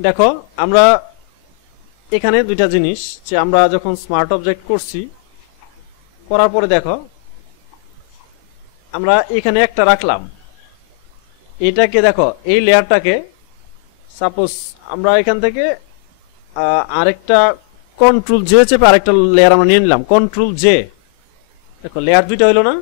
দেখো আমরা এখানে দুইটা জিনিস, যে আমরা যখন স্মার্ট অবজেক্ট করছি, করার পরে দেখো আমরা এখানে একটা রাখলাম, এটাকে দেখো এই লেয়ারটাকে সাপোজ আমরা এখান থেকে আরেকটা কন্ট্রোল জে চেপে আরেকটা লেয়ার আমরা নিয়ে নিলাম, কন্ট্রোল জে। দেখো লেয়ার দুইটা হইলো না,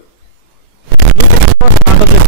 স্মার্ট অবজেক্ট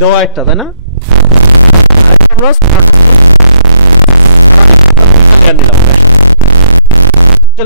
দেওয়া একটা, তাই না। আমরা লেয়ার নিলাম,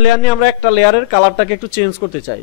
লেয়ার নিয়ে আমরা একটা লেয়ারের কালারটাকে একটু চেঞ্জ করতে চাই,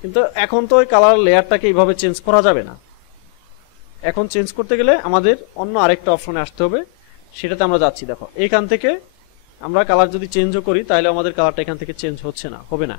কিন্তু এখন তো ওই কালার লেয়ারটাকে এইভাবে চেঞ্জ করা যাবে না। এখন চেঞ্জ করতে গেলে আমাদের অন্য আরেকটা অপশনে আসতে হবে, সেটাতে আমরা যাচ্ছি। দেখো এখান থেকে আমরা কালার যদি চেঞ্জও করি তাহলে আমাদের কালারটা এখান থেকে চেঞ্জ হচ্ছে না, হবে না।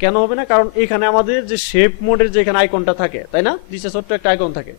কেন হবে না? কারণ এখানে আমাদের যে শেপ মোডের যে এখানে আইকনটা থাকে, তাই না, নিচে ছোট্ট একটা আইকন থাকে,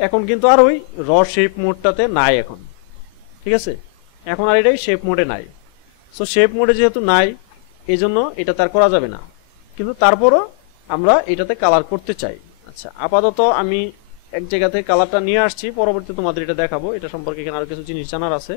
এখন কিন্তু আর ওই র শেপ মোডটাতে নাই এখন, ঠিক আছে। এখন আর এটাই শেপ মোডে নাই। সো শেপ মোডে যেহেতু নাই, এই জন্য এটা তার করা যাবে না, কিন্তু তারপরও আমরা এটাতে কালার করতে চাই। আচ্ছা আপাতত আমি এক জায়গা থেকে কালারটা নিয়ে আসছি, পরবর্তীতে তোমাদের এটা দেখাবো, এটা সম্পর্কে এখানে আরো কিছু জিনিস জানার আছে,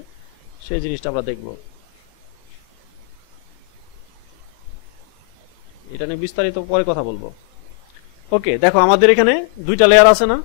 সেই জিনিসটা আমরা দেখব। এটা নিয়ে বিস্তারিত পরে কথা বলবো। ওকে, দেখো আমাদের এখানে দুইটা লেয়ার আছে না।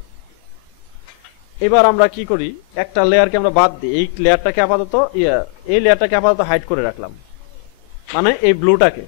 এবার আমরা কি করি, একটা লেয়ারকে আমরা বাদ দিই, এই লেয়ারটাকে আপাতত এই লেয়ারটাকে আপাতত হাইড করে রাখলাম, মানে এই ব্লুটাকে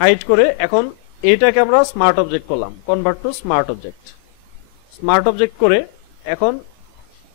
হাইড করে এখন এইটাকে আমরা স্মার্ট অবজেক্ট করলাম, convert to smart object. Smart object করে এখন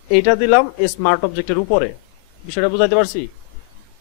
এইটা দিলাম এই স্মার্ট অবজেক্টের উপরে, বিষয়টা বুঝাইতে পারছি।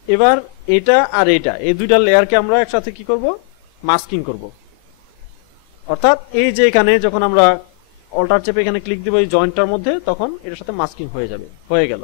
এবার এটা আর এটা, এই দুইটা লেয়ারকে আমরা একসাথে কি করব, মাস্কিং করব। অর্থাৎ এই যে এখানে যখন আমরা অল্টার চেপে এখানে ক্লিক দিব এই জয়েন্টটার মধ্যে, তখন এটার সাথে মাস্কিং হয়ে যাবে, হয়ে গেল।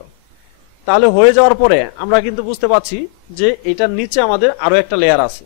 তাহলে হয়ে যাওয়ার পরে আমরা কিন্তু বুঝতে পারছি যে এটার নিচে আমাদের আরো একটা লেয়ার আছে,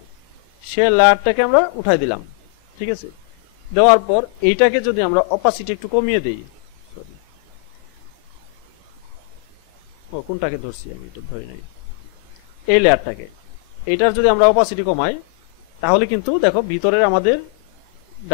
সে লেয়ারটাকে আমরা উঠাই দিলাম, ঠিক আছে। দেওয়ার পর এইটাকে যদি আমরা অপাসিটি একটু কমিয়ে দেই, কোনটাকে ধরছি আমি, এটা ধরি নাই, এই লেয়ারটাকে, এটার যদি আমরা অপাসিটি কমাই, তাহলে কিন্তু দেখো ভিতরের আমাদের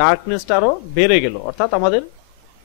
ডার্কনেসটা আরো বেড়ে গেল, অর্থাৎ আমাদের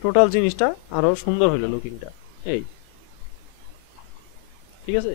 টোটাল জিনিসটা আরো সুন্দর হইল লুকিংটা, এই ঠিক আছে।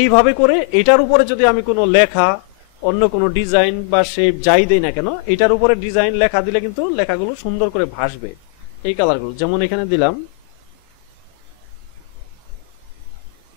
এইভাবে করে এটার উপরে যদি আমি কোনো লেখা অন্য কোনো ডিজাইন বা শেপ যাই দেই না কেন, এটার উপরে ডিজাইন লেখা দিলে কিন্তু লেখাগুলো সুন্দর করে ভাসবে। এই কালারগুলো যেমন এখানে দিলাম,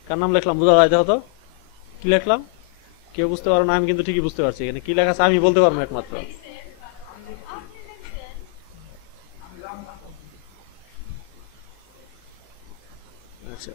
কার নাম লিখলাম বোঝা যায়? দেখো তো কি লিখলাম, কেউ বুঝতে পারো না, আমি কিন্তু ঠিকই বুঝতে পারছি এখানে কি লেখা আছে, আমি বলতে পারবো একমাত্র। আচ্ছা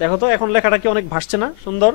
দেখো তো এখন লেখাটা কি অনেক ভাসছে না, সুন্দর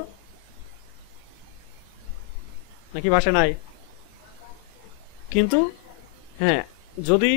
নাকি ভাসে নাই? কিন্তু হ্যাঁ, যদি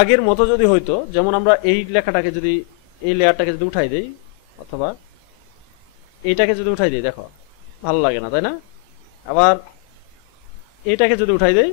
আগের মতো যদি হইতো, যেমন আমরা এই লেখাটাকে যদি, এই লেয়ারটাকে যদি উঠাই দেই অথবা এইটাকে যদি উঠাই দেই, দেখো ভালো লাগে না, তাই না? আবার এইটাকে যদি উঠাই দেই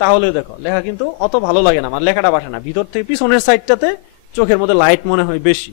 তাহলেও দেখো লেখা কিন্তু অত ভালো লাগে না, মানে লেখাটা ভাসে না। ভিতর থেকে পিছনের সাইডটাতে চোখের মধ্যে লাইট মনে হয় বেশি,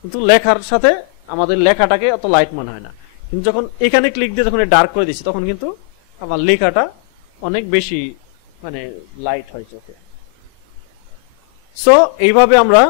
কিন্তু লেখার সাথে আমাদের লেখাটাকে অত লাইট মনে হয় না। কিন্তু যখন এখানে ক্লিক দিয়ে যখন ডার্ক করে দিচ্ছি তখন কিন্তু আমার লেখাটা অনেক বেশি মানে লাইট হয় চোখে। সো এইভাবে আমরা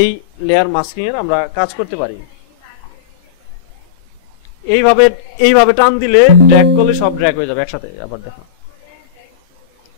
এই লেয়ার মাস্কিং এর আমরা কাজ করতে পারি। এইভাবে টান দিলে ড্র্যাগ করলে সব ড্র্যাগ হয়ে যাবে একসাথে। আবার দেখো,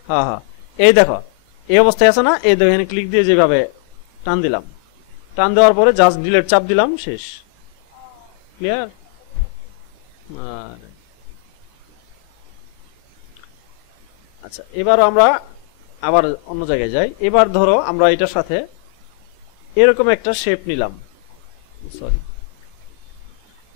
হ্যাঁ হ্যাঁ, এই দেখো এই অবস্থায় আছে না, এই দেখো এখানে ক্লিক দিয়ে যেভাবে টান দিলাম, টান দেওয়ার পরে জাস্ট ডিলেট চাপ দিলাম, শেষ। ক্লিয়ার? আচ্ছা, এবার আমরা আবার অন্য জায়গায় যাই। এবার ধরো আমরা এটার সাথে এরকম একটা শেপ নিলাম, সরি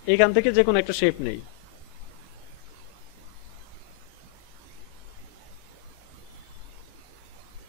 এখান থেকে যে কোনো একটা শেপ নেই,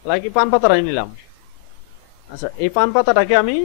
লাইক পান পাতাটাই নিলাম। আচ্ছা, এই পান পাতাটাকে আমি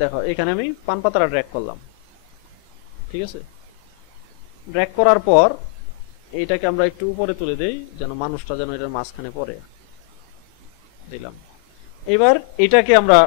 দেখো এখানে আমি পান পাতাটা ড্র্যাগ করলাম, ঠিক আছে? ড্র্যাগ করার পর এইটাকে আমরা একটু উপরে তুলে দেই যেন মানুষটা যেন এটার মাঝখানে পড়ে, দিলাম। এবার এটাকে আমরা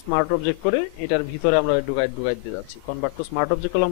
স্মার্ট অবজেক্ট করে এটার ভিতরে আমরা ঢুকাই দিয়ে যাচ্ছি। কনভার্ট টু স্মার্ট অবজেক্ট করলাম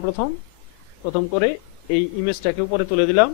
প্রথম করে এই ইমেজটাকে উপরে তুলে দিলাম,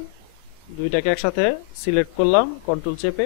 দুইটাকে একসাথে সিলেক্ট করলাম, কন্ট্রোল চেপে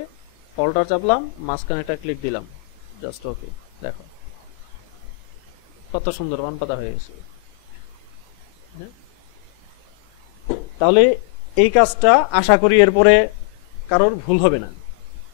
অল্টার চাপলাম, মাঝখানে একটা ক্লিক দিলাম, জাস্ট ওকে। দেখো কত সুন্দর পান পাতা হয়ে গেছে। তাহলে এই কাজটা আশা করি এরপরে কারোর ভুল হবে না।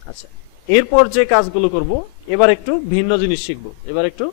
আচ্ছা, এরপর যে কাজগুলো করব এবার একটু ভিন্ন জিনিস শিখবো, এবার একটু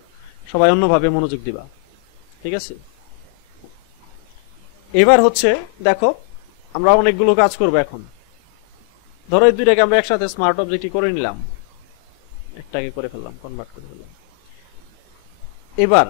সবাই অন্যভাবে মনোযোগ দিবা, ঠিক আছে? এবার হচ্ছে দেখো আমরা অনেকগুলো কাজ করব এখন। ধরো এই দুইটাকে আমরা একসাথে স্মার্ট অবজেক্টই করে নিলাম, একটাকে করে ফেললাম, কনভার্ট করে ফেললাম। এবার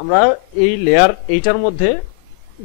আমরা এই লেয়ার এইটার মধ্যে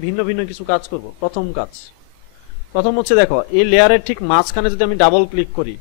ভিন্ন ভিন্ন কিছু কাজ করব। প্রথম হচ্ছে দেখো এই লেয়ারের ঠিক মাঝখানে যদি আমি ডাবল ক্লিক করি,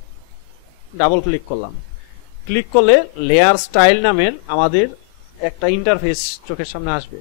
ডাবল ক্লিক করলাম, ক্লিক করলে লেয়ার স্টাইল নামের আমাদের একটা ইন্টারফেস চোখের সামনে আসবে,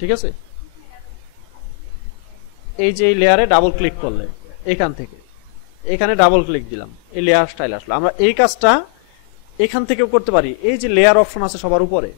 ঠিক আছে? এই যে এই লেয়ারে ডাবল ক্লিক করলে এখান থেকে এখানে ডাবল ক্লিক দিলাম, এই লেয়ার স্টাইল আসলো। আমরা এই কাজটা এখান থেকেও করতে পারি। এই যে লেয়ার অপশন আছে সবার উপরে,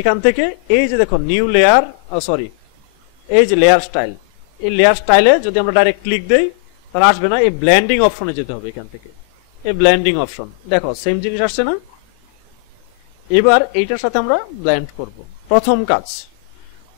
এখান থেকে এই যে দেখো নিউ লেয়ার, সরি এই যে লেয়ার স্টাইল, এই লেয়ার স্টাইলে যদি আমরা ডাইরেক্ট ক্লিক দেই তাহলে আসবে না, এই ব্লেন্ডিং অপশনে যেতে হবে। এখান থেকে এই ব্লেন্ডিং অপশন, দেখো সেম জিনিস আসছে না? এবার এইটার সাথে আমরা ব্লেন্ড করব।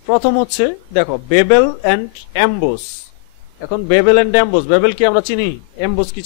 প্রথম হচ্ছে দেখো বেবেল এন্ড এমবোস। এখন বেবেল এন্ড এমবোস, বেবেল কি আমরা চিনি, এমবোস কি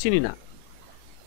চিনি না।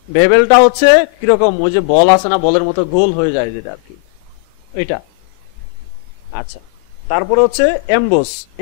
বেবেলটা হচ্ছে কিরকম, ওই যে বল আছে না, বলের মতো গোল হয়ে যায় যেটা আর কি, এটা। আচ্ছা, তারপরে হচ্ছে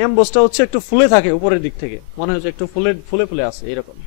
এমবোসটা হচ্ছে একটু ফুলে থাকে উপরের দিক থেকে, মনে হচ্ছে একটু ফুলে আছে এরকম।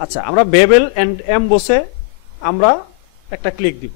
আচ্ছা, আমরা বেবেল এন্ড এমবোসে আমরা একটা ক্লিক দিব।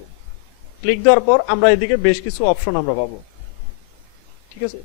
ক্লিক দেওয়ার পর আমরা এদিকে বেশ কিছু অপশন আমরা পাবো, ঠিক আছে?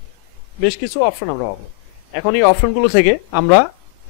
বেশ কিছু অপশন আমরা পাবো। এখন এই অপশনগুলো থেকে আমরা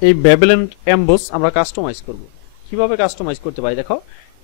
এই বেবেল এন্ড এমবোস আমরা কাস্টমাইজ করব। কিভাবে কাস্টমাইজ করতে পারি দেখো,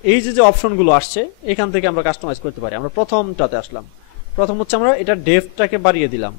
এই যে অপশনগুলো আসছে এখান থেকে আমরা কাস্টমাইজ করতে পারি। আমরা প্রথমটাতে আসলাম, প্রথম হচ্ছে আমরা এটা ডেপথটাকে বাড়িয়ে দিলাম,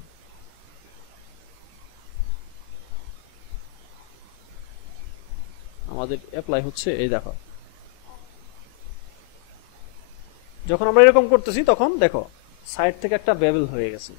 আমাদের অ্যাপ্লাই হচ্ছে, এই দেখো যখন আমরা এরকম করতেছি তখন দেখো সাইড থেকে একটা বেবেল হয়ে গেছে।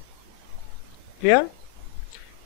ক্লিয়ার?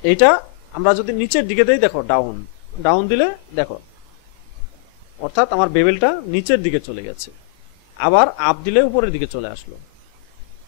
এইটা আমরা যদি নিচের দিকে দেই, দেখো ডাউন দিলে দেখো, অর্থাৎ আমার বেবেলটা নিচের দিকে চলে গেছে। আবার আপ দিলে উপরের দিকে চলে আসলো।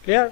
ক্লিয়ার?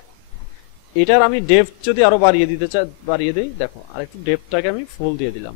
এটার আমি ডেপথ যদি আরো বাড়িয়ে দেই, দেখো আরেকটু ডেপথটাকে আমি ফুল দিয়ে দিলাম,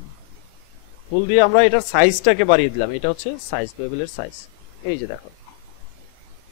ফুল দিয়ে আমরা এটার সাইজটাকে বাড়িয়ে দিলাম, এটা হচ্ছে সাইজ, বেবেলের সাইজ, এই যে দেখো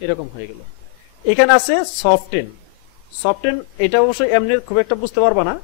এরকম হয়ে গেল। এখানে আছে সফটেন। সফটেন এটা অবশ্যই এমনি খুব একটা বুঝতে পারবা না,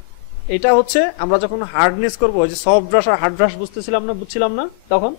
এটা হচ্ছে আমরা যখন হার্ডনেস করবো, ওই যে সফট ব্রাশ আর হার্ড ব্রাশ বুঝছিলাম না তখন,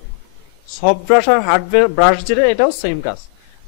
সফট ব্রাশ আর হার্ড ব্রাশ যেটা এটাও সেম কাজ।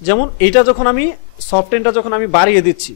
যেমন এটা যখন আমি সফটেনটা যখন আমি বাড়িয়ে দিচ্ছি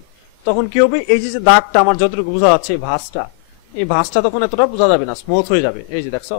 তখন কি হবে, এই যে দাগটা আমার যতটুকু বোঝা যাচ্ছে এই ভাঁজটা তখন এতটা বোঝা যাবে না, স্মুথ হয়ে যাবে, এই যে দেখছো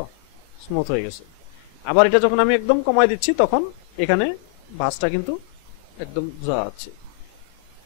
স্মুথ হয়ে গেছে। আবার এটা যখন আমি একদম কমাই দিচ্ছি তখন এখানে ভাঁজটা কিন্তু একদম বোঝা যাচ্ছে।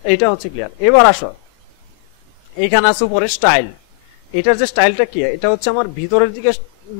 এইটা হচ্ছে ক্লিয়ার। এবার আসো, এইখানে আছে উপরে স্টাইল। এটার যে স্টাইলটা কি, এটা হচ্ছে আমার ভিতরের দিকে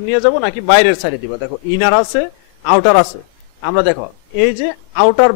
নিয়ে যাব নাকি বাইরের সাইডে দিব। দেখো ইনার আছে, আউটার আছে। আমরা দেখো এই যে আউটার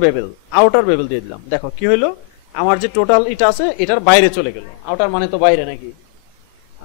বেবেল দিয়ে দিলাম, দেখো কি হইলো, আমার যে টোটাল এটা আছে এটার বাইরে চলে গেল। আউটার মানে তো বাইরে নাকি।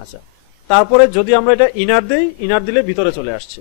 আচ্ছা, তারপরে যদি আমরা এটা ইনার দেই, ইনার দিলে ভিতরে চলে আসছে।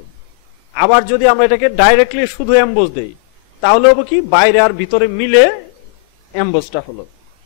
আবার যদি আমরা এটাকে ডাইরেক্টলি শুধু এমবোস দেই তাহলে হবে কি, বাইরে আর ভিতরে মিলে এমবোসটা হলো,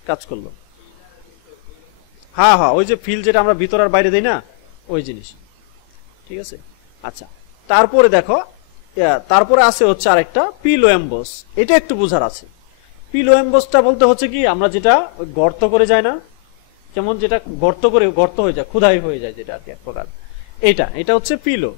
কাজ করলো। হ্যাঁ, ওই যে ফিল যেটা আমরা ভিতর আর বাইরে দেই না, ওই জিনিস। ঠিক আছে। আচ্ছা, তারপরে দেখো, তারপরে আছে হচ্ছে আরেকটা পিলো এমবোস। এটা একটু বোঝার আছে। পিলো এমবোসটা বলতে হচ্ছে কি, আমরা যেটা গর্ত করে যায় না, যেমন যেটা গর্ত হয়ে যায়, খোদাই হয়ে যায় যেটা আর কি এক প্রকার, এটা হচ্ছে পিলো।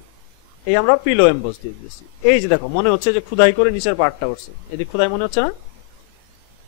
এই আমরা পিলো এমবোস দিয়ে দিয়েছি। এই যে দেখো মনে হচ্ছে যে খোদাই করে নিচের পার্টটা উঠছে, এদিকে খোদাই মনে হচ্ছে না।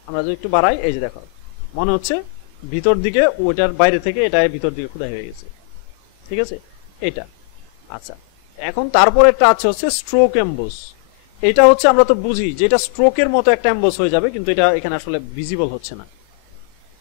আমরা যদি একটু বাড়াই, এই যে দেখো মনে হচ্ছে ভিতর দিকে, ওইটার বাইরে থেকে এটা ভিতর দিকে খোদাই হয়ে গেছে। ঠিক আছে, এটা। আচ্ছা, এখন তারপর একটা আছে হচ্ছে স্ট্রোক এমবোস। এটা হচ্ছে আমরা তো বুঝি যে এটা স্ট্রোকের মতো একটা এমবোস হয়ে যাবে, কিন্তু এটা এখানে আসলে ভিজিবল হচ্ছে না।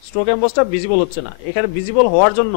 স্ট্রোক এমবোসটা ভিজিবল হচ্ছে না। এখানে ভিজিবল হওয়ার জন্য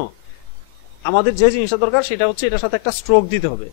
আমাদের যে জিনিসটা দরকার সেটা হচ্ছে এটার সাথে একটা স্ট্রোক দিতে হবে।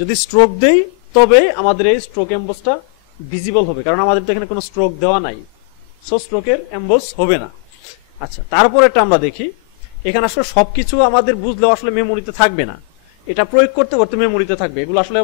যদি স্ট্রোক দেই তবে আমাদের এই স্ট্রোক এমবোসটা ভিজিবল হবে, কারণ আমাদের তো এখানে কোনো স্ট্রোক দেওয়া নাই, সো স্ট্রোকের এমবোস হবে না। আচ্ছা, তারপর একটা আমরা দেখি, এখানে আসলে সবকিছু আমাদের বুঝলেও আসলে মেমোরিতে থাকবে না, এটা প্রয়োগ করতে করতে মেমোরিতে থাকবে। এগুলো আসলে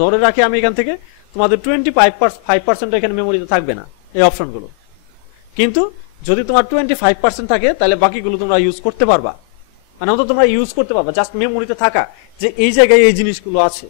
ধরে রাখি আমি এখান থেকে, তোমাদের 25% এখানে মেমোরিতে থাকবে না এই অপশনগুলো। কিন্তু যদি তোমার 25% থাকে তাহলে বাকিগুলো তোমরা ইউজ করতে পারবা, মানে অন্তত তোমরা ইউজ করতে পারবা, জাস্ট মেমোরিতে থাকা যে এই জায়গায় এই জিনিসগুলো আছে,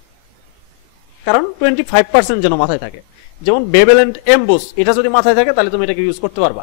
কারণ 25% যেন মাথায় থাকে। যেমন বেবেল এন্ড এমবোস, এটা যদি মাথায় থাকে তাহলে তুমি এটাকে ইউজ করতে পারবা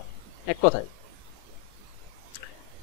এক কথায়।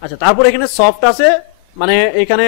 আচ্ছা, তারপর এখানে সফট আছে, মানে এখানে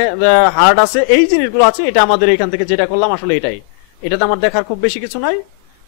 হার্ড আছে, এই জিনিসগুলো আছে। এটা আমাদের এখান থেকে যেটা করলাম আসলে এটাতে আমার দেখার খুব বেশি কিছু নাই।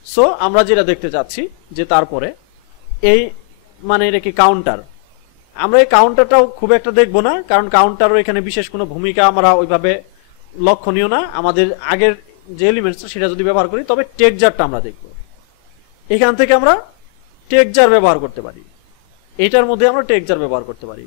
সো আমরা যেটা দেখতে চাচ্ছি যে তারপরে এই মানে এটা কি কাউন্টার, আমরা এই কাউন্টারটাও খুব একটা দেখবো না, কারণ কাউন্টারও এখানে বিশেষ কোনো ভূমিকা আমরা ওইভাবে লক্ষণীয় না। আমাদের আগের যে এলিমেন্টস সেটা যদি ব্যবহার করি, তবে টেক্সচারটা আমরা দেখব। এখান থেকে আমরা টেক্সচার ব্যবহার করতে পারি, এটার মধ্যে আমরা টেক্সচার ব্যবহার করতে পারি।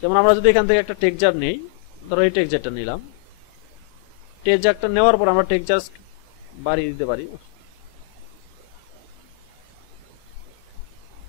যেমন আমরা যদি এখান থেকে একটা টেক্সচার নেই, ধরো এই টেক্সচারটা নিলাম, টেক্সচারটা নেওয়ার পর আমরা টেক্সচার বাড়িয়ে দিতে পারি।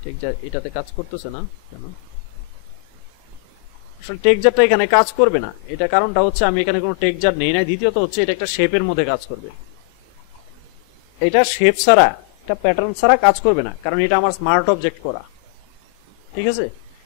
টেক্সচার এটাতে কাজ করতেছে না কেন? আসলে টেক্সচারটা এখানে কাজ করবে না, এটা কারণটা হচ্ছে আমি এখানে কোনো টেক্সচার নেই নাই। দ্বিতীয়ত হচ্ছে এটা একটা শেপের মধ্যে কাজ করবে, এটা শেপ ছাড়া, এটা প্যাটার্ন ছাড়া কাজ করবে না, কারণ এটা আমার স্মার্ট অবজেক্ট করা। ঠিক আছে,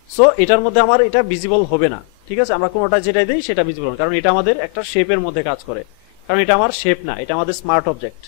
সো এটার মধ্যে আমার এটা ভিজিবল হবে না। ঠিক আছে, আমরা কোনোটা যেটাই দিই সেটা ভিজিবল হবে, কারণ এটা আমাদের একটা শেপের মধ্যে কাজ করে, কারণ এটা আমার শেপ না, এটা আমাদের স্মার্ট অবজেক্ট।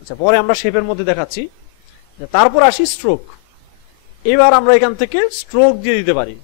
আচ্ছা, পরে আমরা শেপের মধ্যে দেখাচ্ছি। তারপর আসি স্ট্রোক। এবার আমরা এখান থেকে স্ট্রোক দিয়ে দিতে পারি।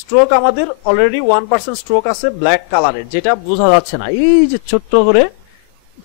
স্ট্রোক আমাদের অলরেডি 1% স্ট্রোক আছে ব্ল্যাক কালারের, যেটা বোঝা যাচ্ছে না, এই যে ছোট্ট করে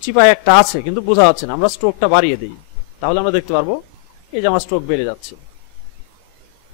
চিপায় একটা আছে কিন্তু বোঝা যাচ্ছে না। আমরা স্ট্রোকটা বাড়িয়ে দিই, তাহলে আমরা দেখতে পারবো এই যে আমার স্ট্রোক বেড়ে যাচ্ছে।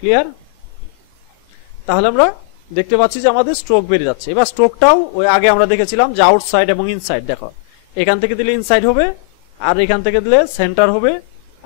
ক্লিয়ার? তাহলে আমরা দেখতে পাচ্ছি যে আমাদের স্ট্রোক বেড়ে যাচ্ছে। এবার স্ট্রোকটাও ওই আগে আমরা দেখেছিলাম যে আউটসাইড এবং ইনসাইড। দেখো এখান থেকে দিলে ইনসাইড হবে, আর এখান থেকে দিলে সেন্টার হবে,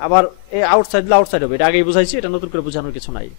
আবার এই আউটসাইড দিলে আউটসাইড হবে। এটা আগেই বুঝাইছি, এটা নতুন করে বোঝানোর কিছু নাই।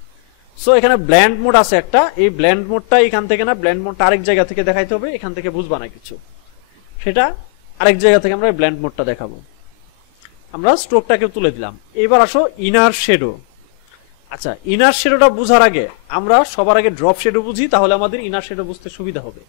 সো এখানে ব্ল্যান্ড মোড আছে একটা, এই ব্ল্যান্ড মোডটা এখান থেকে না, ব্ল্যান্ড মোডটা আরেক জায়গা থেকে দেখাইতে হবে, এখান থেকে বুঝবা না কিছু, সেটা আরেক জায়গা থেকে আমরা ব্ল্যান্ড মোডটা দেখাবো। আমরা স্ট্রোকটাকে তুলে দিলাম। এবার আসো ইনার শেডো। আচ্ছা, ইনার শেডোটা বুঝার আগে আমরা সবার আগে ড্রপ শেডো বুঝি, তাহলে আমাদের ইনার শেডো বুঝতে সুবিধা হবে।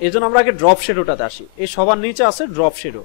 এই জন্য আমরা আগে ড্রপ শেডোটাতে আসি। এই সবার নিচে আছে ড্রপ শেডো,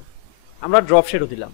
আমরা ড্রপ শেডো দিলাম।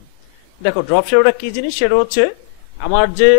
দেখো ড্রপ শেডোটা কি জিনিস, সেটা হচ্ছে আমার যে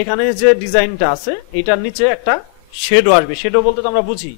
এখানে যে ডিজাইনটা আছে এটার নিচে একটা শেডো আসবে। শেডো বলতে তো আমরা বুঝি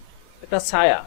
একটা ছায়া,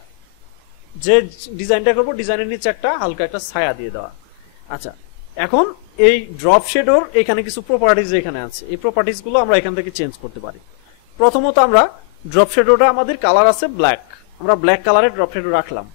যে ডিজাইনটা করবো ডিজাইনের নিচে একটা হালকা একটা ছায়া দিয়ে দেওয়া। আচ্ছা, এখন এই ড্রপ শেডোর এখানে কিছু প্রপার্টিজ এখানে আছে, এই প্রপার্টিজ গুলো আমরা এখান থেকে চেঞ্জ করতে পারি। প্রথমত আমরা ড্রপ শেডোটা আমাদের কালার আছে ব্ল্যাক, আমরা ব্ল্যাক কালারের ড্রপ শেডো রাখলাম।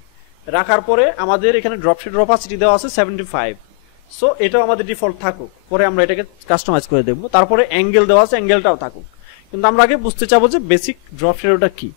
রাখার পরে আমাদের এখানে ড্রপ শেডোর অপাসিটি দেওয়া আছে 75, সো এটাও আমাদের ডিফল্ট থাকুক, পরে আমরা এটাকে কাস্টমাইজ করে দেবো। তারপরে অ্যাঙ্গেল দেওয়া আছে, অ্যাঙ্গেলটাও থাকুক। কিন্তু আমরা আগে বুঝতে চাবো যে বেসিক ড্রপ শেডোটা কি।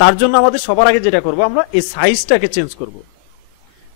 তার জন্য আমাদের সবার আগে যেটা করবো, আমরা এই সাইজটাকে চেঞ্জ করব।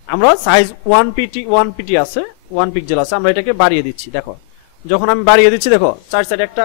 আমরা সাইজ 1 পিটি আছে, 1 পিক্সেল আছে, আমরা এটাকে বাড়িয়ে দিচ্ছি। দেখো যখন আমি বাড়িয়ে দিচ্ছি, দেখো চার সাইডে একটা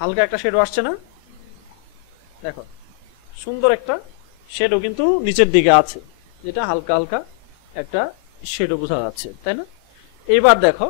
হালকা একটা শেডো আসছে না? দেখো সুন্দর একটা শেডো কিন্তু নিচের দিকে আছে, যেটা হালকা হালকা একটা শেডো বোঝা যাচ্ছে, তাই না? এবার দেখো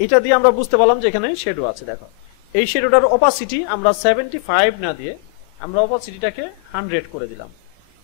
এটা দিয়ে আমরা বুঝতে পারলাম যে এখানে শেডো আছে। দেখো এই শেডোটার অপাসিটি আমরা 75 না দিয়ে আমরা অপাসিটিটাকে 100 করে দিলাম।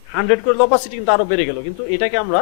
100 করলে অপাসিটি কিন্তু আরো বেড়ে গেল, কিন্তু এটাকে আমরা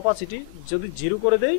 অপাসিটি যদি 0 করে দেই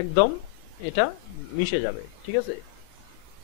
একদম এটা মিশে যাবে, ঠিক আছে?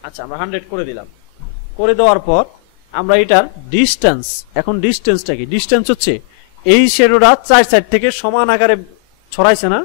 আচ্ছা, আমরা 100 করে দিলাম। করে দেওয়ার পর আমরা এটার ডিস্টেন্স, এখন ডিস্টেন্সটা কি? ডিস্টেন্স হচ্ছে এই শেডোটা চার সাইড থেকে সমান আকারে ছড়াইছে না?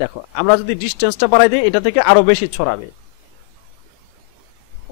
দেখো আমরা যদি ডিস্টেন্সটা বাড়াই দিই এটা থেকে আরো বেশি ছড়াবে।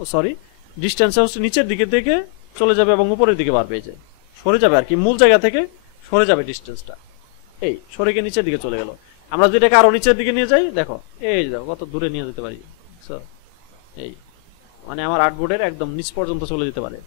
ও সরি, ডিস্টেন্সটা হচ্ছে নিচের দিকে থেকে চলে যাবে এবং উপরের দিকে বাড়বে, এই যে সরে যাবে আর কি, মূল জায়গা থেকে সরে যাবে ডিস্টেন্সটা, এই সরে গিয়ে নিচের দিকে চলে গেল। আমরা যদি এটাকে আরো নিচের দিকে নিয়ে যাই, দেখো এই দেখো কত দূরে নিয়ে যেতে পারি, এই মানে আমার আর্টবোর্ডের একদম নিচ পর্যন্ত চলে যেতে পারে।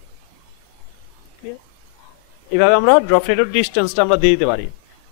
এইভাবে আমরা ড্রপ শেডোর ডিস্টেন্সটা আমরা দিয়ে দিতে পারি।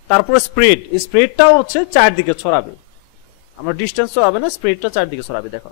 তারপরে স্প্রেড, এই স্প্রেডটাও হচ্ছে চারদিকে ছড়াবে, আমরা ডিস্টেন্স ছড়াবে না, স্প্রেডটা চারদিকে ছড়াবে। দেখো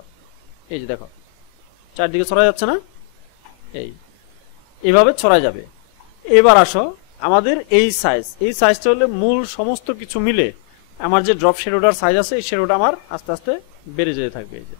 এই যে দেখো চারদিকে ছড়া যাচ্ছে না? এইভাবে ছড়া যাবে। এবার আসো আমাদের এই সাইজটা হলে মূল সমস্ত কিছু মিলে আমার যে ড্রপ শেডোটার সাইজ আছে, এই শেডোটা আমার আস্তে আস্তে বেড়ে যেতে থাকবে। এই যে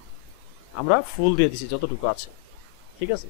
আমরা ফুল দিয়ে দিছি যতটুকু আছে, ঠিক আছে?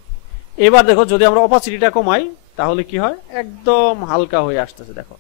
এবার দেখো যদি আমরা অপাসিটিটা কমাই তাহলে কি হয়, একদম হালকা হয়ে আসতেছে। দেখো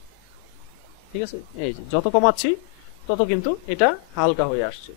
ঠিক আছে, এই যে যত কমাচ্ছি তত কিন্তু এটা হালকা হয়ে আসছে।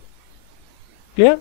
ক্লিয়ার?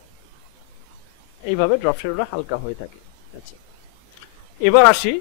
এইভাবে ড্রপ শেডোটা হালকা হয়ে থাকে। আচ্ছা, এবার আসি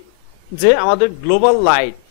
যে আমাদের গ্লোবাল লাইট,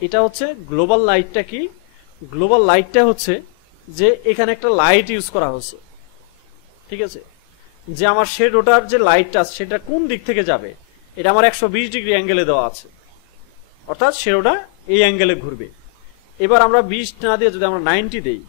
এটা হচ্ছে গ্লোবাল লাইটটা কি? গ্লোবাল লাইটটা হচ্ছে যে এখানে একটা লাইট ইউজ করা হচ্ছে, ঠিক আছে? যে আমার শেডোটার যে লাইটটা আছে সেটা কোন দিক থেকে যাবে, এটা আমার 120 ডিগ্রি অ্যাঙ্গেলে দেওয়া আছে, অর্থাৎ শেডোটা এই অ্যাঙ্গেলে ঘুরবে। এবার আমরা 20 না দিয়ে যদি আমরা 90 দেই,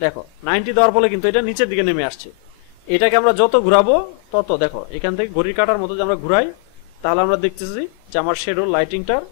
দেখো 90 দেওয়ার ফলে কিন্তু এটা নিচের দিকে নেমে আসছে। এটাকে আমরা যত ঘুরাবো তত, দেখো এখান থেকে ঘড়ির কাটার মতো যে আমরা ঘুরাই, তাহলে আমরা দেখতেছি যে আমার শেডোর লাইটিংটার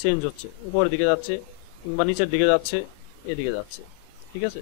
চেঞ্জ হচ্ছে, উপরের দিকে যাচ্ছে কিংবা নিচের দিকে যাচ্ছে, এদিকে যাচ্ছে, ঠিক আছে?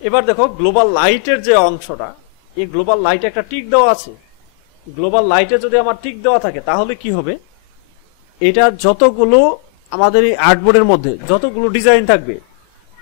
এবার দেখো গ্লোবাল লাইটের যে অংশটা, এই গ্লোবাল লাইটে একটা টিক দেওয়া আছে। গ্লোবাল লাইটে যদি আমার টিক দেওয়া থাকে তাহলে কি হবে, এটা যতগুলো আমাদের এই আর্টবোর্ডের মধ্যে যতগুলো ডিজাইন থাকবে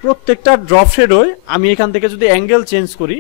প্রত্যেকটা ড্রপ শেডোয় আমি এখান থেকে যদি অ্যাঙ্গেল চেঞ্জ করি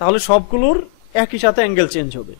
তাহলে সবগুলোর একই সাথে অ্যাঙ্গেল চেঞ্জ হবে।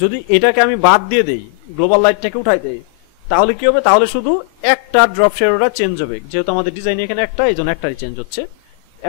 যদি এটাকে আমি বাদ দিয়ে দেই, গ্লোবাল লাইটটাকে উঠাই দেই, তাহলে কি হবে, তাহলে শুধু একটা ড্রপ শেডোটা চেঞ্জ হবে, যেহেতু আমাদের ডিজাইন এখানে একটা, এই জন্য একটারই চেঞ্জ হচ্ছে।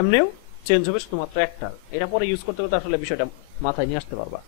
এমনিও চেঞ্জ হবে শুধুমাত্র একটা। এটা পরে ইউজ করতে করতে আসলে বিষয়টা মাথায় নিয়ে আসতে পারবা।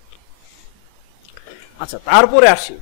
আচ্ছা, তারপরে আসি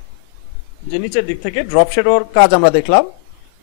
যে নিচের দিক থেকে ড্রপ শেডোর কাজ আমরা দেখলাম।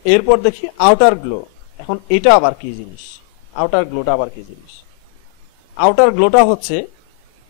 এরপর দেখি আউটার গ্লো। এখন এটা আবার কি জিনিস? আউটার গ্লোটা আবার কি জিনিস? আউটার গ্লোটা হচ্ছে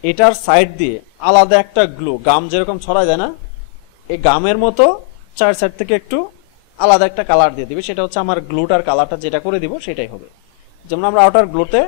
এটার সাইড দিয়ে আলাদা একটা গ্লো, গাম যেরকম ছড়ায় যায় না, এই গামের মতো চার সাইড থেকে একটু আলাদা একটা কালার দিয়ে দিবে। সেটা হচ্ছে আমার গ্লোটার কালারটা যেটা করে দিব সেটাই হবে। যেমন আমরা আউটার গ্লোতে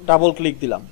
ডাবল ক্লিক দিলাম,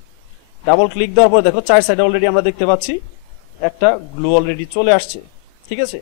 ডাবল ক্লিক দেওয়ার পর দেখো চার সাইডে অলরেডি আমরা দেখতে পাচ্ছি একটা গ্লো অলরেডি চলে আসছে, ঠিক আছে?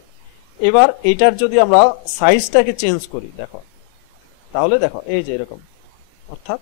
এবার এটার যদি আমরা সাইজটাকে চেঞ্জ করি, দেখো তাহলে দেখো এই যে এরকম, অর্থাৎ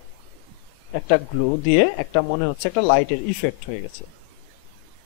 একটা গ্লো দিয়ে একটা মনে হচ্ছে একটা লাইটের ইফেক্ট হয়ে গেছে,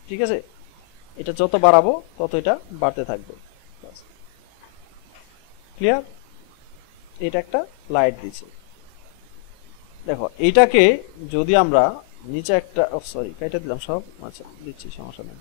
ঠিক আছে? এটা যত বাড়াবো তত এটা বাড়তে থাকবে। ক্লিয়ার? এটা একটা লাইট দিচ্ছে। দেখো এটাকে যদি আমরা নিচে একটা সরি কেটে দিলাম সব, আচ্ছা দিচ্ছি, সমস্যা নেই।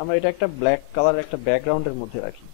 আমরা এটা একটা ব্ল্যাক কালার একটা ব্যাকগ্রাউন্ডের মধ্যে রাখি।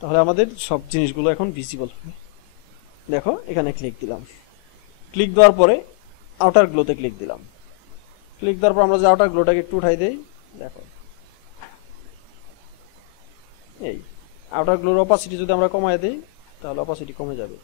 তাহলে আমাদের সব জিনিসগুলো এখন ভিজিবল হবে। দেখো এখানে ক্লিক দিলাম, ক্লিক দেওয়ার পরে আউটার গ্লোতে ক্লিক দিলাম, ক্লিক দেওয়ার পর আমরা যে আউটার গ্লোটাকে একটু উঠাই দেই, দেখো এই আউটার গ্লোর অপাসিটি যদি আমরা কমায় দেই তাহলে অপাসিটি কমে যাবে।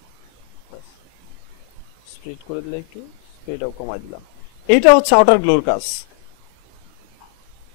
স্প্রেড করে দিলে একটু, স্প্রেডটাও কমায় দিলাম। এইটা হচ্ছে আউটার গ্লোর কাজ।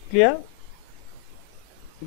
ক্লিয়ার?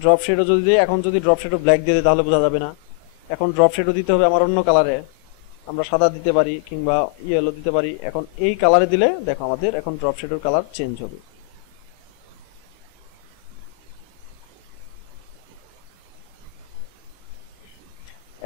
ড্রপ শেডও যদি দিই, এখন যদি ড্রপ শেডও ব্ল্যাক দিয়ে দিই তাহলে বোঝা যাবে না। এখন ড্রপ শেডও দিতে হবে আমার অন্য কালারে, আমরা সাদা দিতে পারি কিংবা ইয়েলো দিতে পারি। এখন এই কালারে দিলে দেখো আমাদের এখন ড্রপ শেডের কালার চেঞ্জ হবে।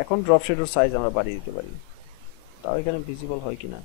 এখন ড্রপ শেডের সাইজ আমরা বাড়িয়ে দিতে পারি, তাও এখানে ভিজিবল হয় কিনা।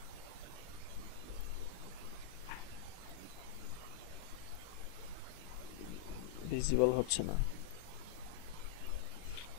ভিজিবল হচ্ছে না,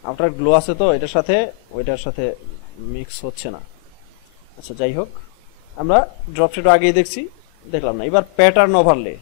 আউটার গ্লো আছে তো এটার সাথে ওইটার সাথে মিক্স হচ্ছে না। আচ্ছা যাই হোক, আমরা ড্রপ শেডও আগেই দেখছি, দেখলাম না। এবার প্যাটার্ন ওভারলে।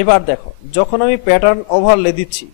এবার দেখো যখন আমি প্যাটার্ন ওভারলে দিচ্ছি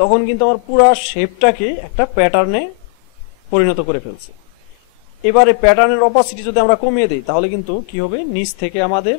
তখন কিন্তু আমার পুরো শেপটাকে একটা প্যাটার্নে পরিণত করে ফেলছে। এবারে প্যাটার্নের অপাসিটি যদি আমরা কমিয়ে দিই তাহলে কিন্তু কি হবে, নিচ থেকে আমাদের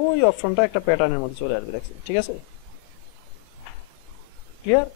ওই অপশনটা একটা প্যাটার্নের মধ্যে চলে আসবে। দেখছেন? ঠিক আছে, ক্লিয়ার?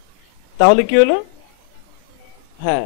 তাহলে কি হলো, হ্যাঁ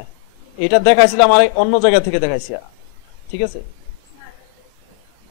এটা দেখাইছিলাম আর অন্য জায়গা থেকে দেখাইছি, ঠিক আছে?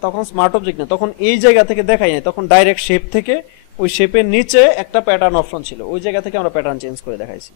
তখন স্মার্ট অবজেক্ট না, তখন এই জায়গা থেকে দেখাই নাই, তখন ডাইরেক্ট শেপ থেকে ওই শেপের নিচে একটা প্যাটার্ন অপশন ছিল, ওই জায়গা থেকে আমরা প্যাটার্ন চেঞ্জ করে দেখাইছি।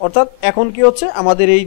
অর্থাৎ এখন কি হচ্ছে, আমাদের এই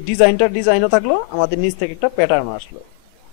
ডিজাইনও থাকলো, আমাদের নিচ থেকে একটা প্যাটার্ন আসলো।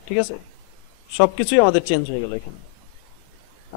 ঠিক আছে, সবকিছুই আমাদের চেঞ্জ হয়ে গেল এখানে।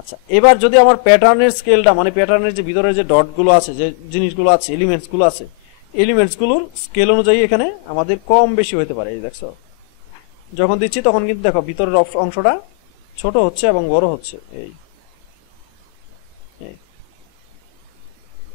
আচ্ছা এবার যদি আমার প্যাটার্নের স্কেলটা, মানে প্যাটার্নের যে ভিতরে যে ডটগুলো আছে, যে জিনিসগুলো আছে, এলিমেন্টসগুলো আছে, এলিমেন্টসগুলোর স্কেল অনুযায়ী এখানে আমাদের কম বেশি হতে পারে। এই দেখছো যখন দিচ্ছি তখন কিন্তু দেখো ভিতরের অংশটা ছোট হচ্ছে এবং বড় হচ্ছে, এই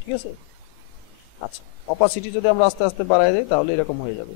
ঠিক আছে। আচ্ছা অপাসিটি যদি আমরা আস্তে আস্তে বাড়াই দিই তাহলে এরকম হয়ে যাবে।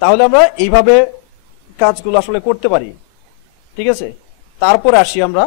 তাহলে আমরা এইভাবে কাজগুলো আসলে করতে পারি। ঠিক আছে, তারপরে আসি আমরা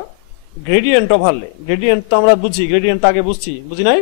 গ্রেডিয়েন্ট ওভারলে। গ্রেডিয়েন্ট তো আমরা বুঝি, গ্রেডিয়েন্ট আগে বুঝি নাই?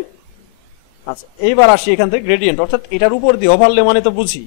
আচ্ছা এইবার আসি এখান থেকে গ্রেডিয়েন্ট, অর্থাৎ এটার উপর দিয়ে, ওভারলে মানে তো বুঝি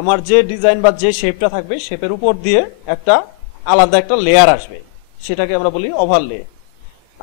আমার যে ডিজাইন বা যে শেপটা থাকবে শেপের উপর দিয়ে একটা আলাদা একটা লেয়ার আসবে, সেটাকে আমরা বলি ওভারলে।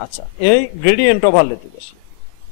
আচ্ছা এই গ্রেডিয়েন্ট ওভারলে দিতে আসি।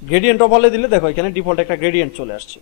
গ্রেডিয়েন্ট ওভারলে দিলে দেখো এখানে ডিফল্ট একটা গ্রেডিয়েন্ট চলে আসছে।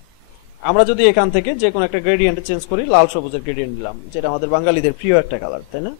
আমরা যদি এখান থেকে যে কোনো একটা গ্রেডিয়েন্ট চেঞ্জ করি, লাল সবুজের গ্রেডিয়েন্ট দিলাম, যেটা আমাদের বাঙালিদের প্রিয় একটা কালার, তাই না?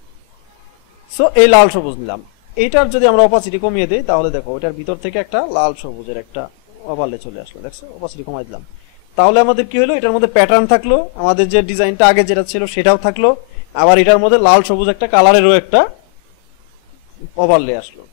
সো এই লাল সবুজ নিলাম। এইটার যদি আমরা অপাসিটি কমিয়ে দিই তাহলে দেখো ওইটার ভিতর থেকে একটা লাল সবুজের একটা ওভারলে চলে আসলো। দেখছো, অপাসিটি কমাই দিলাম। তাহলে আমাদের কি হলো, এটার মধ্যে প্যাটার্ন থাকলো, আমাদের যে ডিজাইনটা আগে যেটা ছিল সেটাও থাকলো, আবার এটার মধ্যে লাল সবুজ একটা কালারেরও একটা ওভারলে আসলো।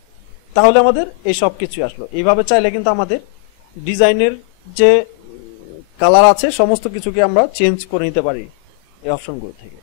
তাহলে আমাদের এই সব কিছু আসলো। এইভাবে চাইলে কিন্তু আমাদের ডিজাইনের যে কালার আছে সমস্ত কিছুকে আমরা চেঞ্জ করে নিতে পারি এই অপশনগুলো থেকে।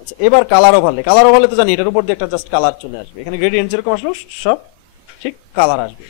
আচ্ছা এবার কালার ওভারলে। কালার ওভারলে তো জানি এটার উপর দিয়ে একটা জাস্ট কালার চলে আসবে। এখানে গ্রেডিয়েন্ট যেরকম আসলো সব ঠিক কালার আসবে।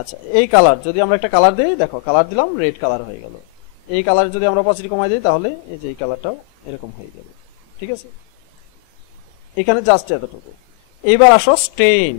আচ্ছা এই কালার যদি আমরা একটা কালার দিই, দেখো কালার দিলাম, রেড কালার হয়ে গেল। এই কালার যদি আমরা অপাসিটি কমাই দিই তাহলে এই যে এই কালারটাও এরকম হয়ে যাবে। ঠিক আছে, এখানে জাস্ট এতটুকু। এইবার আসো স্টেইন।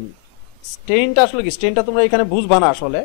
স্টেইনটা আসলে কি, স্টেইনটা তোমরা এখানে বুঝবা না আসলে।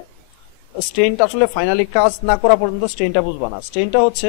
স্টেইনটা আসলে ফাইনালি কাজ না করা পর্যন্ত স্টেইনটা বুঝবা না। স্টেইনটা হচ্ছে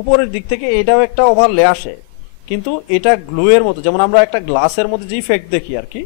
উপরের দিক থেকে এটাও একটা ওভারলে আসে, কিন্তু এটা গ্লুয়ের মতো, যেমন আমরা একটা গ্লাসের মধ্যে যে ইফেক্ট দেখি আর কি,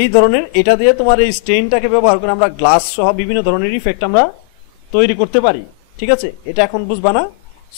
এই ধরনের এটা দিয়ে তোমার এই স্টেইনটাকে ব্যবহার করে আমরা গ্লাস সহ বিভিন্ন ধরনের ইফেক্ট আমরা তৈরি করতে পারি। ঠিক আছে, এটা এখন বুঝবা না,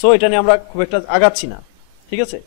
সো এটা নিয়ে আমরা খুব একটা আগাচ্ছি না। ঠিক আছে,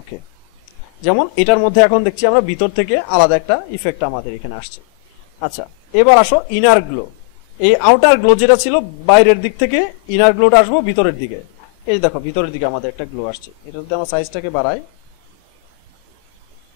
ওকে। যেমন এটার মধ্যে এখন দেখছি আমরা ভিতর থেকে আলাদা একটা ইফেক্ট আমাদের এখানে আসছে। আচ্ছা এবার আসো ইনার গ্লো। এই আউটার গ্লো যেটা ছিল বাইরের দিক থেকে, ইনার গ্লোটা আসবো ভিতরের দিকে। এই দেখো ভিতরের দিকে আমাদের একটা গ্লো আসছে। এটা যদি আমরা সাইজটাকে বাড়াই,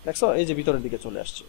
দেখছো এই যে ভিতরের দিকে চলে আসছে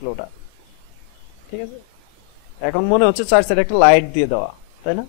গ্লোটা। ঠিক আছে, এখন মনে হচ্ছে চার সাইডে একটা লাইট দিয়ে দেওয়া, তাই না?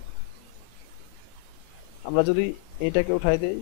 আমরা যদি এটাকে উঠাই দেই,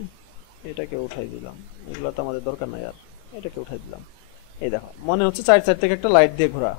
এটাকে উঠাই দিলাম, এগুলো তো আমাদের দরকার নাই, আর এটাকে উঠাই দিলাম। এই দেখো মনে হচ্ছে চার সাইড থেকে একটা লাইট দিয়ে ঘোরা।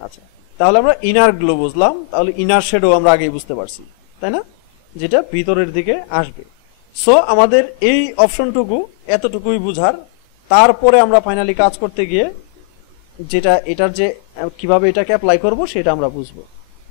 আচ্ছা তাহলে আমরা ইনার গ্লো বুঝলাম, তাহলে ইনার শেডও আমরা আগেই বুঝতে পারছি, তাই না? যেটা ভিতরের দিকে আসবে। সো আমাদের এই অপশনটুকু এতটুকুই বুঝার। তারপরে আমরা ফাইনালি কাজ করতে গিয়ে যেটা এটার যে কিভাবে এটাকে অ্যাপ্লাই করব সেটা আমরা বুঝবো,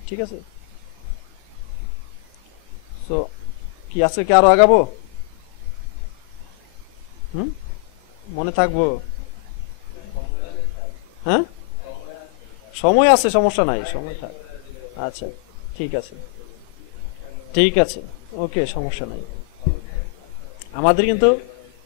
ঠিক আছে? সো কি আজকে কি আরো আগাবো? মনে থাকবো? হ্যাঁ, সময় আছে, সমস্যা নাই, সময় থাক। আচ্ছা ঠিক আছে, ঠিক আছে, ওকে, সমস্যা নাই। আমাদের কিন্তু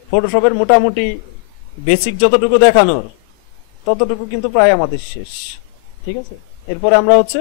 ফটোশপের মোটামুটি বেসিক যতটুকু দেখানোর ততটুকু কিন্তু প্রায় আমাদের শেষ, ঠিক আছে? এরপরে আমরা হচ্ছে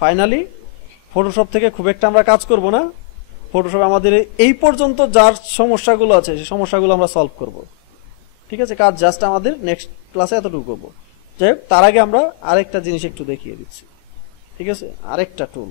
ফাইনালি ফটোশপ থেকে খুব একটা আমরা কাজ করব না। ফটোশপে আমাদের এই পর্যন্ত যার সমস্যাগুলো আছে সেই সমস্যাগুলো আমরা সলভ করব, ঠিক আছে? কাজ জাস্ট আমাদের নেক্সট ক্লাসে এতটুকু করবো। যাই হোক, তার আগে আমরা আরেকটা জিনিস একটু দেখিয়ে দিচ্ছি, ঠিক আছে? আরেকটা টুল,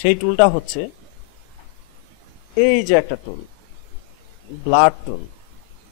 সেই টুলটা হচ্ছে এই যে একটা টুল, ব্লার টুল।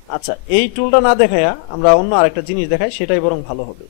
আচ্ছা, এই টুলটা না দেখায়া আমরা অন্য আরেকটা জিনিস দেখাই, সেটাই বরং ভালো হবে।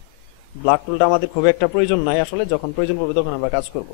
ব্লার টুলটা আমাদের খুব একটা প্রয়োজন নাই আসলে, যখন প্রয়োজন পড়বে তখন আমরা কাজ করব,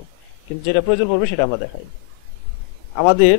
কিন্তু যেটা প্রয়োজন পড়বে সেটা আমরা দেখাই। আমাদের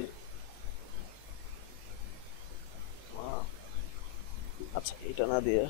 আচ্ছা এটা না দিয়ে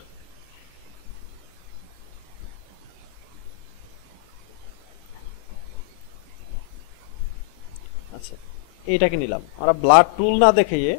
আচ্ছা এইটাকে নিলাম। আমরা ব্লার টুল না দেখিয়ে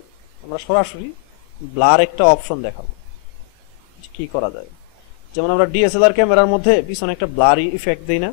আমরা সরাসরি ব্লার একটা অপশন দেখাবো কি করা যায়। যেমন আমরা ডিএসএলআর ক্যামেরার মধ্যে পিছনে একটা ব্লারি ইফেক্ট দেই না,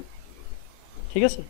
ঠিক আছে?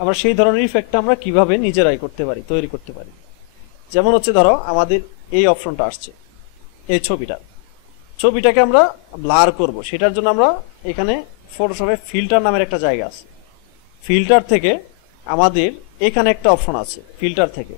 আমরা সেই ধরনের ইফেক্টটা আমরা কিভাবে নিজেরাই করতে পারি, তৈরি করতে পারি। যেমন হচ্ছে ধরো আমাদের এই অপশনটা আসছে, এই ছবিটাকে আমরা ব্লার করব, সেটার জন্য আমরা এখানে ফটোশপে ফিল্টার নামের একটা জায়গা আছে। ফিল্টার থেকে আমাদের এখানে একটা অপশন আছে, ফিল্টার থেকে,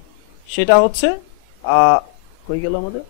সেটা হচ্ছে কই গেল আমাদের,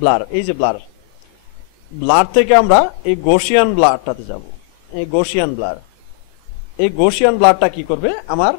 ব্লার। এই যে ব্লার থেকে আমরা এই গৌসিয়ান ব্লারটাতে যাব। এই গৌসিয়ান ব্লারটা কি করবে, আমার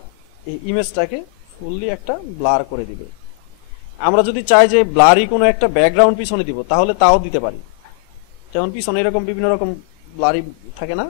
এই ইমেজটাকে ফুললি একটা ব্লার করে দিবে। আমরা যদি চাই যে ব্লারই কোনো একটা ব্যাকগ্রাউন্ড পিছনে দিব, তাহলে তাও দিতে পারি। যেমন পিছনে এরকম বিভিন্ন রকম ব্লারি থাকে না,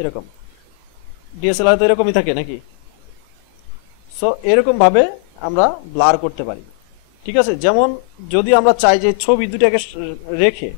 এরকম ডিএসএলআর তো এরকমই থাকে নাকি? সো এরকম ভাবে আমরা ব্লার করতে পারি, ঠিক আছে? যেমন যদি আমরা চাই যে ছবি দুটাকে রেখে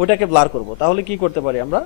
ওইটাকে ব্লার করব, তাহলে কি করতে পারি, আমরা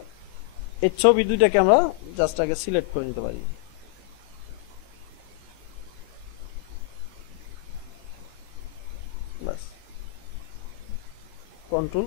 এই ছবি দুইটাকে আমরা জাস্ট আগে সিলেক্ট করে নিতে পারি। বাস, কন্ট্রোল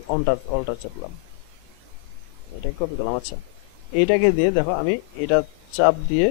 অল্টার চাপলাম, এটাকে কপি করলাম। আচ্ছা, এইটাকে দিয়ে দেখো আমি এটা চাপ দিয়ে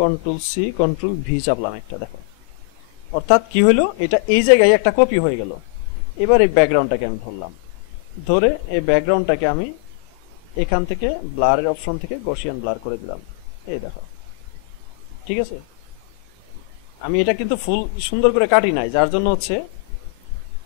কন্ট্রোল সি কন্ট্রোল ভি চাপলাম একটা, দেখো অর্থাৎ কি হলো, এটা এই জায়গায় একটা কপি হয়ে গেল। এবার এই ব্যাকগ্রাউন্ডটাকে আমি ধরলাম, ধরে এই ব্যাকগ্রাউন্ডটাকে আমি এখান থেকে ব্লারের অপশন থেকে গসিয়ান ব্লার করে দিলাম, এই দেখো, ঠিক আছে? আমি এটা কিন্তু ফুল সুন্দর করে কাটি নাই, যার জন্য হচ্ছে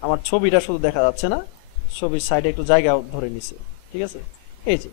আমার ছবিটা শুধু দেখা যাচ্ছে না, ছবির সাইডে একটু জায়গা ধরে নিছে, ঠিক আছে? এই যে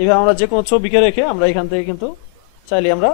এইভাবে আমরা যে কোনো ছবিকে রেখে আমরা এখান থেকে কিন্তু চাইলে আমরা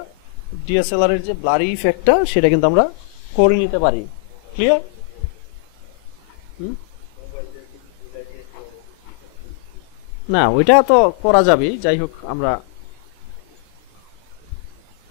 ডিএসএলআর এর যে ব্লারি ইফেক্টটা সেটা কিন্তু আমরা করে নিতে পারি। ক্লিয়ার? না, ওইটা তো করা যাবে। যাই হোক, আমরা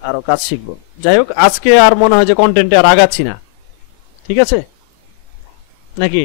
আরো কাজ শিখবো। যাই হোক, আজকে আর মনে হয় যে কন্টেন্টে আর আগাচ্ছি না, ঠিক আছে নাকি?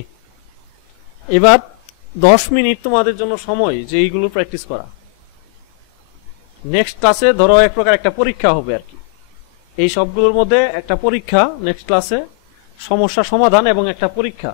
এবার 10 মিনিট তোমাদের জন্য সময় যে এইগুলো প্র্যাকটিস করা। নেক্সট ক্লাসে ধরো এক প্রকার একটা পরীক্ষা হবে আর কি, এই সবগুলোর মধ্যে একটা পরীক্ষা নেক্সট ক্লাসে, সমস্যা সমাধান এবং একটা পরীক্ষা,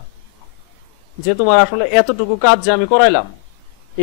যে তোমার আসলে এতটুকু কাজ যে আমি করাইলাম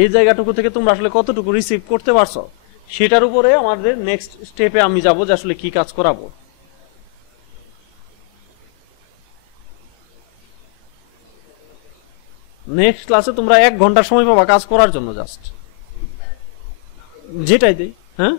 এই জায়গাটুকু থেকে তোমরা আসলে কতটুকু রিসিভ করতে পারছো, সেটার উপরে আমাদের নেক্সট স্টেপে আমি যাব যে আসলে কি কাজ করাবো। নেক্সট ক্লাসে তোমরা 1 ঘন্টা সময় পাবা কাজ করার জন্য, জাস্ট যেটাই দেই। হ্যাঁ,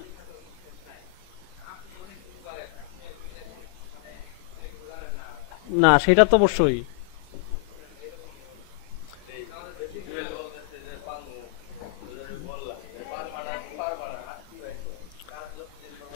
না সেটা তো অবশ্যই।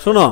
শোনো,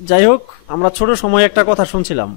যাই হোক, আমরা ছোট সময় একটা কথা শুনছিলাম,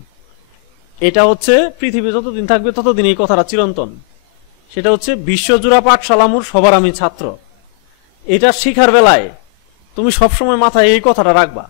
এটা হচ্ছে পৃথিবী যতদিন থাকবে ততদিন এই কথাটা চিরন্তন। সেটা হচ্ছে বিশ্বজোড়া পাঠশালামুর সবার আমি ছাত্র। এটা শিখার বেলায় তুমি সবসময় মাথায় এই কথাটা রাখবা,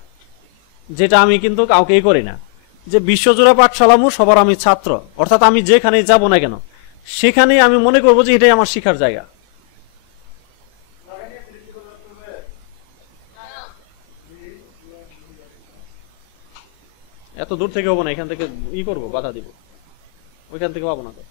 যেটা আমি কিন্তু কাউকেই করি না। যে বিশ্বজোড়া পাঠশালামু সবার আমি ছাত্র, অর্থাৎ আমি যেখানেই যাব না কেন সেখানেই আমি মনে করবো যে এটাই আমার শিক্ষার জায়গা। এত দূর থেকে হবো না, এখান থেকে করবো, বাধা দিব, ওইখান থেকে পাবো না তো,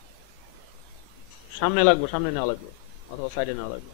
সামনে লাগবো, সামনে নেওয়া লাগবে অথবা সাইডে নেওয়া লাগবে।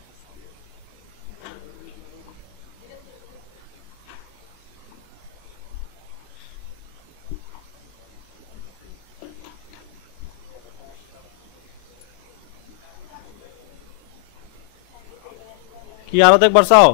কি আরো দেখবার চাও?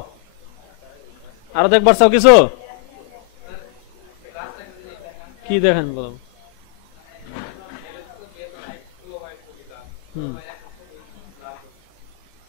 আরো দেখবার চাও কিছু? কি দেখেন বলো।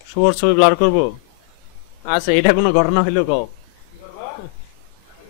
শুভর ছবি ব্লার করবো? আচ্ছা, এটা কোনো ঘটনা হইলেও কও।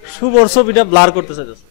শুভর ছবিটা ব্লার করতে চাইতেছে।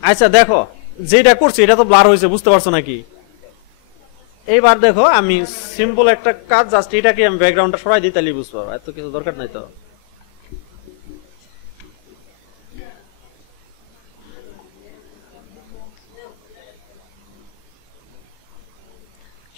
আচ্ছা দেখো, যেটা করছি এটা তো ব্লার হয়েছে, বুঝতে পারছো নাকি? এইবার দেখো, আমি সিম্পল একটা কাজ, জাস্ট এটাকে আমি ব্যাকগ্রাউন্ডটা সরাই দিই, তাহলে বুঝতে পারবো, এত কিছু দরকার নাই তো।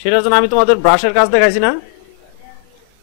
সেটার জন্য আমি তোমাদের ব্রাশের কাজ দেখাইছি না?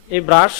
এই ব্রাশ,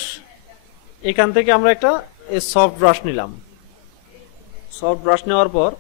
এখান থেকে আমরা একটা সফট ব্রাশ নিলাম। সফট ব্রাশ নেওয়ার পর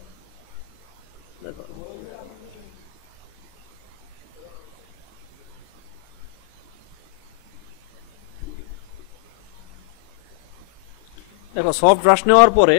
দেখো, সফট ব্রাশ নেওয়ার পরে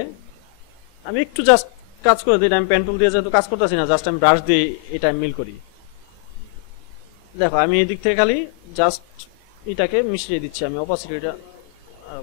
আমি একটু জাস্ট কাজ করে দিই। আমি পেন টুল দিয়ে যেহেতু কাজ করতেছি না, জাস্ট আমি ব্রাশ দিয়ে এটা মিল করি। দেখো, আমি এই দিক থেকে খালি জাস্ট এটাকে মিশিয়ে দিচ্ছি। আমি অপাসিটিটা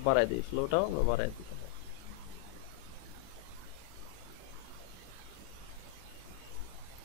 বাড়াই দিই, ফ্লোটাও বাড়াই দিই।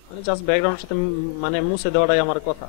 মানে জাস্ট ব্যাকগ্রাউন্ডের সাথে মানে মুছে দেওয়াটাই আমার কথা।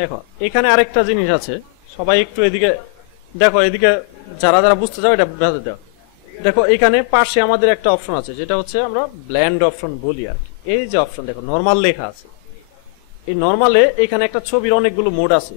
দেখো, এখানে আরেকটা জিনিস আছে, সবাই একটু এদিকে দেখো, এদিকে যারা যারা বুঝতে চাও এটা বুঝতে দাও। দেখো, এখানে পাশে আমাদের একটা অপশন আছে, যেটা হচ্ছে আমরা ব্ল্যান্ড অপশন বলি আর কি। এই যে অপশন দেখো, নরমাল লেখা আছে। এই নরমালে এখানে একটা ছবির অনেকগুলো মোড আছে।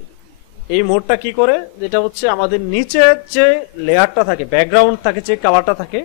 এই মোডটা কি করে, যেটা হচ্ছে আমাদের নিচে যে লেয়ারটা থাকে, ব্যাকগ্রাউন্ড থাকে, যে কালারটা থাকে,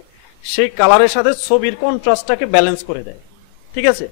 সেই কালারের সাথে ছবির কন্ট্রাস্টটাকে ব্যালেন্স করে দেয়। ঠিক আছে,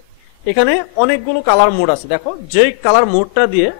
এখানে অনেকগুলো কালার মোড আছে। দেখো, যেই কালার মোডটা দিয়ে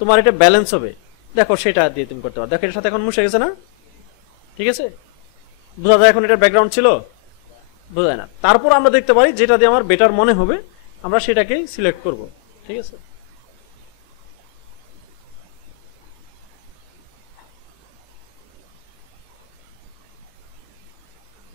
তোমার এটা ব্যালেন্স হবে, দেখো সেটা দিয়ে তুমি করতে পারো। দেখো, এটার সাথে এখন মুছে গেছে না? ঠিক আছে, বোঝা যায় এখন এটা ব্যাকগ্রাউন্ড ছিল? বোঝা যায় না। তারপর আমরা দেখতে পারি যেটা দিয়ে আমার বেটার মনে হবে, আমরা সেটাকেই সিলেক্ট করব। ঠিক আছে,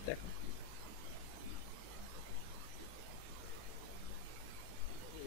দেখো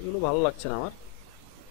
এগুলো ভালো লাগছে না আমার,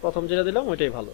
প্রথম যেটা দিলাম ওইটাই ভালো।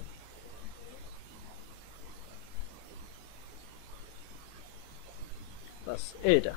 এইটা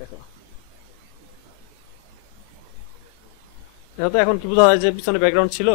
দেখো, দেখো তো এখন কি বোঝা যায় যে পিছনে ব্যাকগ্রাউন্ড ছিল।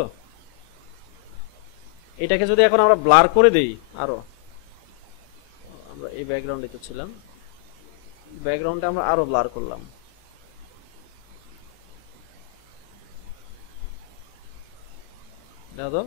এটাকে যদি এখন আমরা ব্লার করে দেই, আরো আমরা এই ব্যাকগ্রাউন্ডে তো ছিলাম, ব্যাকগ্রাউন্ডে আমরা আরো ব্লার করলাম। দেখো তো,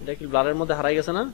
এটা কি ব্লারের মধ্যে হারাই গেছে না?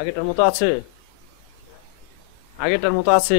আগেটার মতো আছে? আগেটার মতো আছে?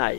নাই।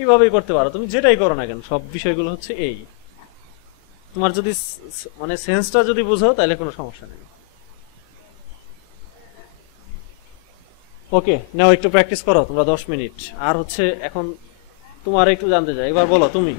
এইভাবেই করতে পারো, তুমি যেটাই করো না কেন, সব বিষয়গুলো হচ্ছে এই। তোমার যদি মানে সেন্সটা যদি বুঝো, তাহলে কোনো সমস্যা নেই। ওকে, নাও একটু প্র্যাকটিস করো তোমরা 10 মিনিট। আর হচ্ছে এখন তোমার একটু জানতে চাই, এবার বলো তুমি।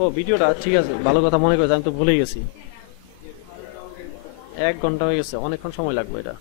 ও, ভিডিওটা ঠিক আছে, ভালো কথা মনে করে, আমি তো ভুলে গেছি। 1 ঘন্টা হয়ে গেছে, অনেকক্ষণ সময় লাগবে এটা।